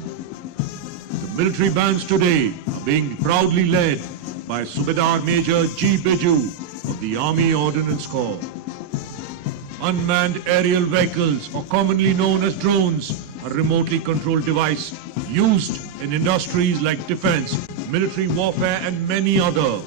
The military bands today are being proudly led by Subedar Major G. Biju of the Army Ordnance Corps. Unmanned aerial vehicles, or commonly known as drones, are a remotely controlled device used in industries like defense, military warfare and many other.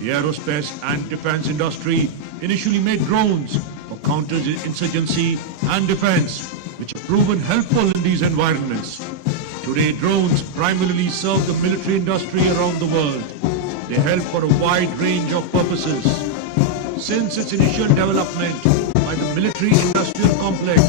The aerospace and defense industry initially made drones for counterinsurgency and defense, which have proven helpful in these environments. Today, drones primarily serve the military industry around the world. They help for a wide range of purposes. Since its initial development by the military-industrial complex,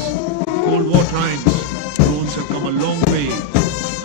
Cold War times, drones have come a long way.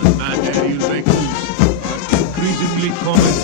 Unmanned aerial vehicles are increasingly common,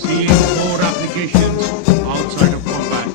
seeing more applications outside of combat.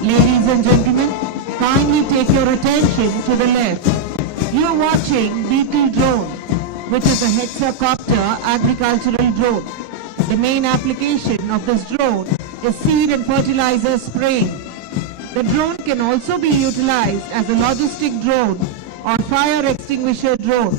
Ladies and gentlemen, kindly take your attention to the left. You are watching Beetle drone, which is a hexacopter agricultural drone. The main application of this drone is seed and fertilizer spraying. The drone can also be utilized as a logistic drone or fire extinguisher drone.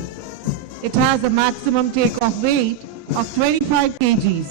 It has a maximum takeoff weight of 25 kgs,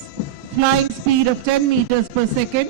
flying speed of 10 meters per second,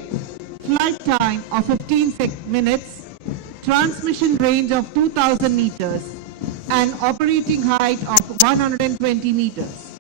flight time of 15 minutes, transmission range of 2000 meters, and operating height of 120 meters.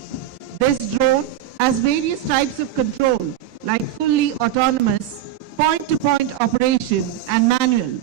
This drone has various types of control like fully autonomous, point-to-point operation and manual.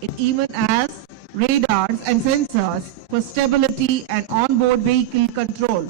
It even has radars and sensors for stability and onboard vehicle control.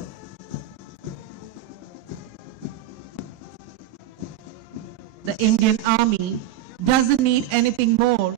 The Indian Army doesn't need anything more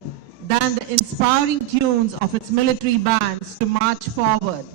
than the inspiring tunes of its military bands to march forward.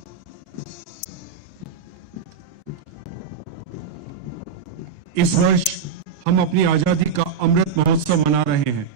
इस वर्ष हम अपनी आजादी का अमृत महोत्सव मना रहे हैं।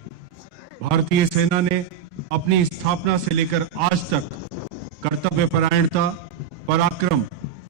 भारतीय सेना ने अपनी स्थापना से लेकर आज तक कर्तव्य परायणता, पराक्रम,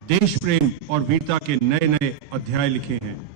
देश प्रेम और वीरता के नए-नए अध्याय लिखे हैं।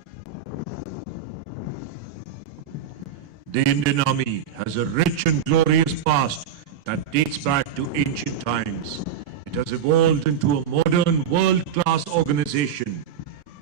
The Indian Army has a rich and glorious past that dates back to ancient times. It has evolved into a modern, world-class organization.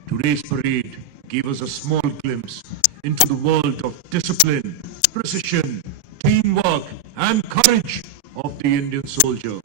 Today's parade gave us a small glimpse into the world of discipline, precision, teamwork, and courage of the Indian soldier.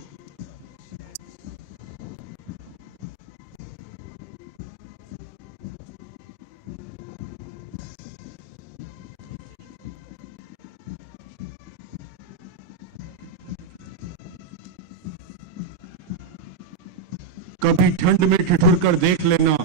कभी ठंड में ठिठुर कर देख लेना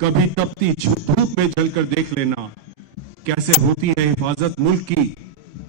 कभी तपती धूप में जलकर देख लेना, कैसे होती है हिफाजत मुल्क की,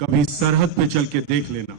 कभी सरहद पे चल के देख लेना।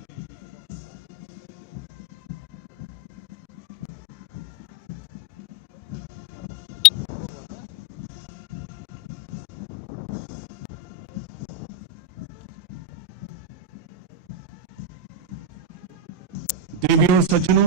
देवियों और सज्जनों,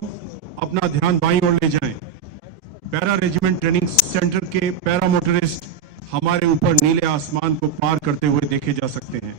अपना ध्यान बाईं ओर ले जाएं। पैरा रेजिमेंट ट्रेनिंग सेंटर के पैरा मोटरिस्ट हमारे ऊपर नीले आसमान को पार करते हुए देखे जा सकते हैं।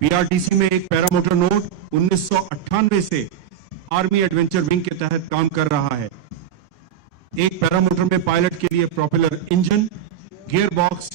पीआरटीसी में एक पैरा मोटर नोट 1998 से आर्मी एडवेंचर विंग के तहत काम कर रहा है। एक पैरा मोटर में पायलट के लिए प्रोपेलर इंजन, गियर बॉक्स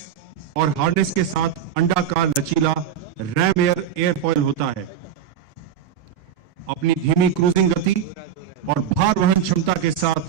और हार्नेस के साथ अंडाकार लचीला रैम एयरफॉयल होता है। अपनी धीमी क्रूजिंग गति और भार वहन क्षमता के साथ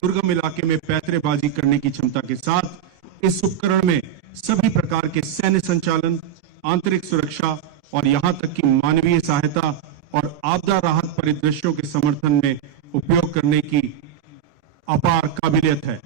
दुर्गम इलाके में पैतरेबाजी करने की क्षमता के साथ इस उपकरण में सभी प्रकार के सैन्य संचालन, आंतरिक सुरक्षा और यहां तक कि मानवीय सहायता और आपदा राहत परिदृश्यों के समर्थन में उपयोग करने की अपार काबिलियत है।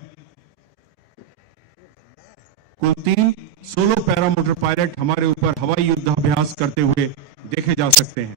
कुल 3 सोलो पैरामोटर पायलट हमारे ऊपर हवाई युद्धाभ्यास करते हुए देखे जा सकते हैं।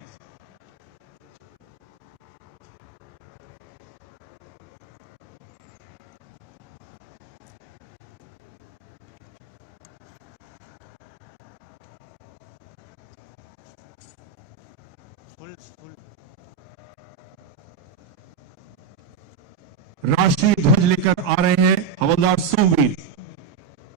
राष्ट्रीय ध्वज लेकर आ रहे हैं हवलदार सोमवीर।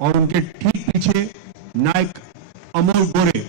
और उनके ठीक पीछे नायक अमोल गोरे।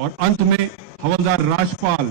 और अंत में हवलदार राजपाल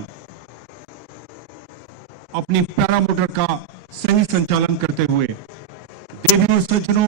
अपनी पैरामोटर का सही संचालन करते हुए। देवियों और सज्जनों,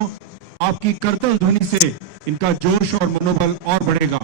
आपकी करतल ध्वनि से इनका जोश और मनोबल और बढ़ेगा।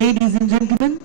Ladies and gentlemen,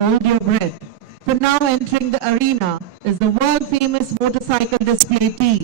hold your breath. For now entering the arena is the world-famous motorcycle display team,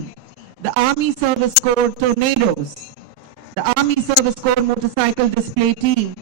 the Army Service Corps Tornadoes. The Army Service Corps motorcycle display team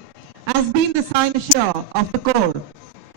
has been the cynosure of the Corps,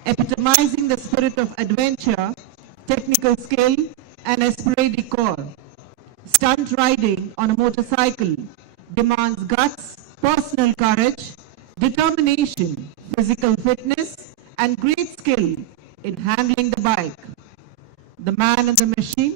epitomizing the spirit of adventure, technical skill, and esprit de corps. Stunt riding on a motorcycle demands guts, personal courage, determination, physical fitness, and great skill in handling the bike. The man and the machine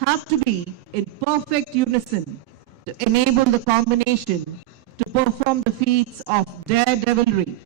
have to be in perfect unison to enable the combination to perform the feats of daredevilry.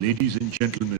Ladies and gentlemen,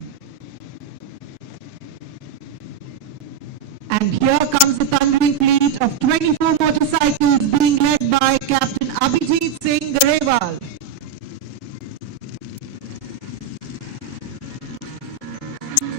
And here comes the thundering fleet of 24 motorcycles being led by Captain Abhijit Singh Garewal.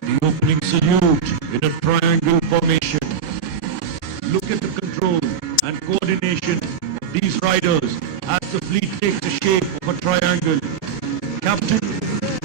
the opening salute in a triangle formation. Look at the control and coordination of these riders as the fleet takes the shape of a triangle. Captain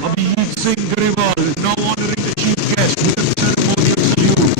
Abhijit Singh Garewal is now honoring the chief guest with a ceremonial salute.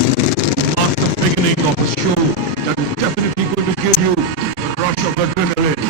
Mark the beginning of a show that is definitely going to give you the rush of adrenaline.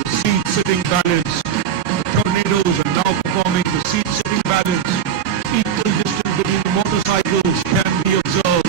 The seat-sitting balance. The Tornadoes are now performing the seat-sitting balance. Equal distance between the motorcycles can be observed.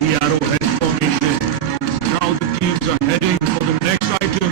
The arrowhead formation. Now the teams are heading for the next item,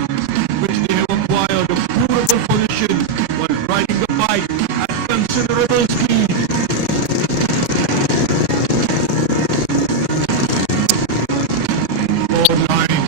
which they have acquired a durable position while riding the bike at considerable speed. Forward line,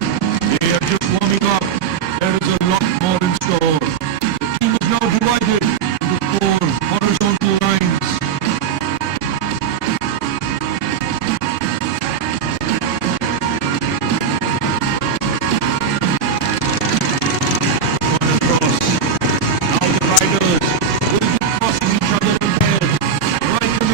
they are just warming up. There is a lot more in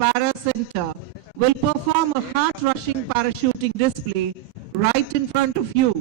Para Center will perform a heart-rushing parachuting display right in front of you.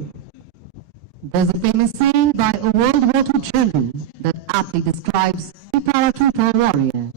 There's a famous saying by a World War II general that aptly describes the paratrooper warrior.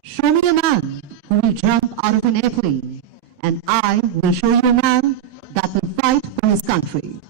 Show me a man who will jump out of an airplane, and I will show you a man that will fight for his country.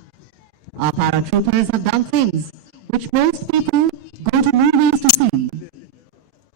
Our paratroopers have done things which most people go to movies to see.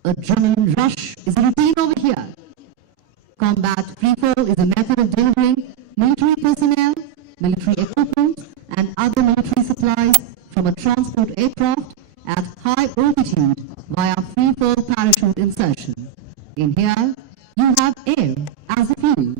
Adrenaline rush is a routine over here. Combat freefall is a method of delivering military personnel, military equipment, and other military supplies from a transport aircraft at high altitude via freefall parachute insertion. In here, you have air as the fuel,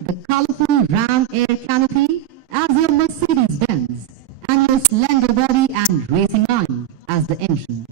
the colorful Ram air canopy as your Mercedes-Benz, and your slender body and racing mind as the engine.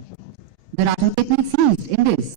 There are two techniques used in this: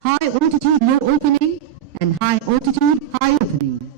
high altitude low opening and high altitude high opening.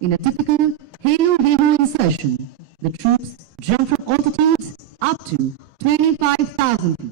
In a typical halo insertion, the troops jump from altitudes up to 25,000 feet.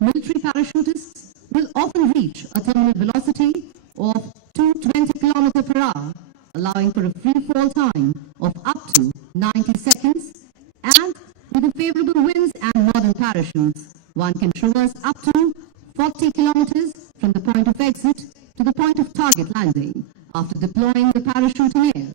Military parachutists will often reach a terminal velocity of 220 km per hour, allowing for a free fall time of up to 90 seconds, and with the favorable winds and modern parachutes, one can traverse up to 40 kilometers from the point of exit to the point of target landing after deploying the parachute in air.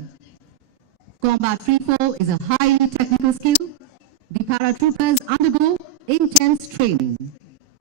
Combat freefall is a highly technical skill. The paratroopers undergo intense training.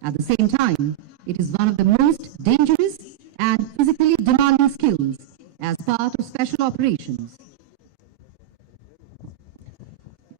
At the same time, it is one of the most dangerous and physically demanding skills as part of special operations.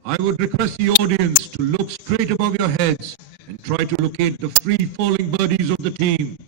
I would request the audience to look straight above your heads and try to locate the free-falling birdies of the team.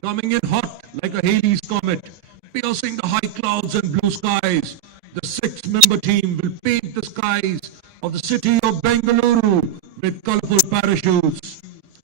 Coming in hot like a Halley's Comet, piercing the high clouds and blue skies, the 6-member team will paint the skies of the city of Bengaluru with colorful parachutes.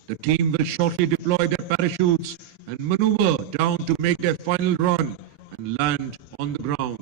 The team will shortly deploy their parachutes and maneuver down to make their final run and land on the ground.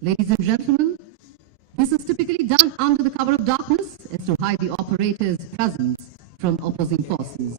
Ladies and gentlemen, this is typically done under the cover of darkness as to hide the operator's presence from opposing forces.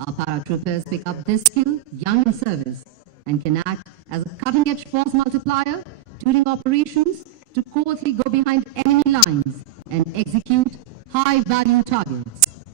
Our paratroopers pick up this skill young in service and can act as a cutting-edge force multiplier during operations to covertly go behind enemy lines and execute high-value targets.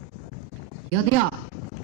Here they are.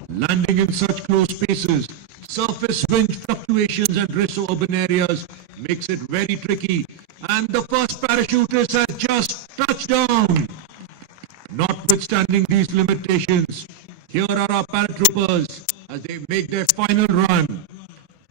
Landing in such close spaces, surface wind fluctuations and risks of urban areas makes it very tricky, and the first parachutist has just touched down. Notwithstanding these limitations, here are our paratroopers as they make their final run.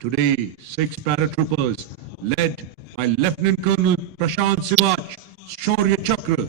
Today, 6 paratroopers, led by Lieutenant Colonel Prashant Sivach, Shaurya Chakra,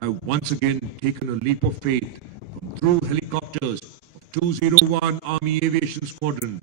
have once again taken a leap of faith from through helicopters of 201 Army Aviation Squadron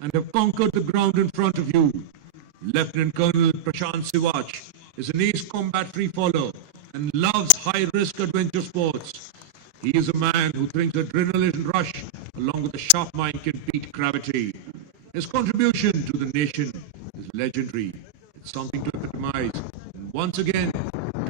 and have conquered the ground in front of you. Lieutenant Colonel Prashant Sivach is an ace combat freefaller and loves high-risk adventure sports. He is a man who thinks adrenaline rush along with a sharp mind can beat gravity. His contribution to the nation is legendary. It's something to epitomize. And once again,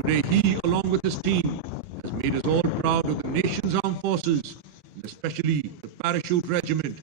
today he, along with his team, has made us all proud of the nation's armed forces, and especially the parachute regiment,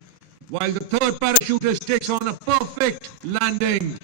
while the 3rd parachutist takes on a perfect landing.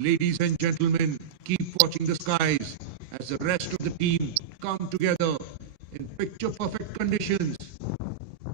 Ladies and gentlemen, keep watching the skies as the rest of the team come together in picture-perfect conditions.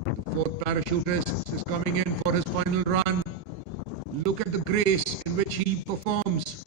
The 4th parachutist is coming in for his final run. Look at the grace in which he performs.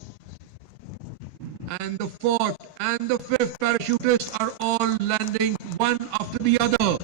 And the 4th and the 5th parachutists are all landing one after the other.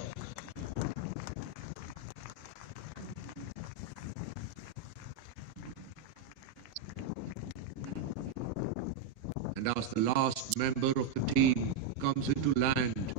And as the last member of the team comes into land,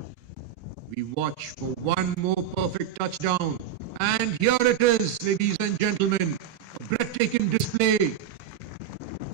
we watch for one more perfect touchdown. And here it is, ladies and gentlemen, a breathtaking display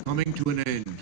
coming to an end.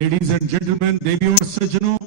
Ladies and gentlemen, Devi और सज्जनों,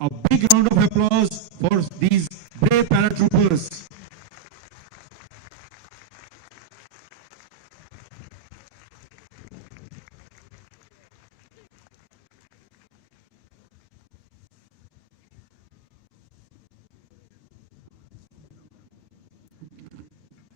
a big round of applause for these brave paratroopers.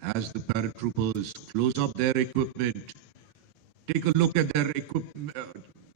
As the paratroopers close up their equipment, take a look at their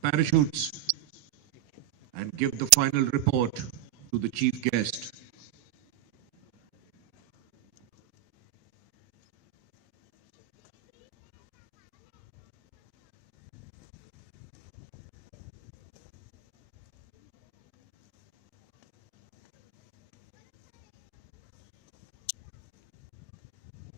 parachutes and give the final report to the chief guest.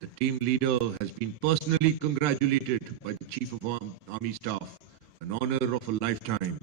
The team leader has been personally congratulated by the Chief of Army Staff, an honor of a lifetime.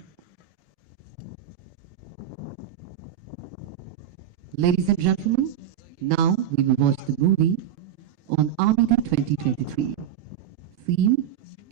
Ladies and gentlemen, now we will watch the movie on Army Day 2023. Theme: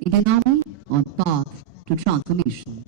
Indian Army on Path to Transformation.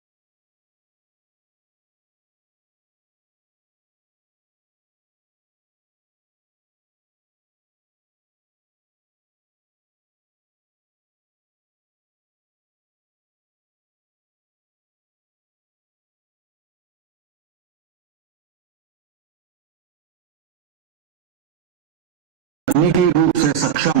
तकनीकी रूप से सक्षम,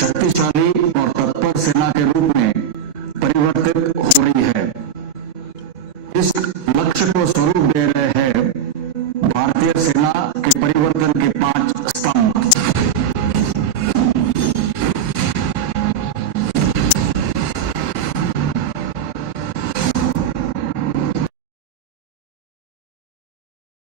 शक्तिशाली और तत्पर सेना के रूप में परिवर्तित हो रही है। इस लक्ष्य को स्वरूप दे रहे हैं भारतीय सेना के परिवर्तन के 5 स्तंभ।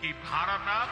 कि भारत अब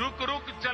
रुक रुक चल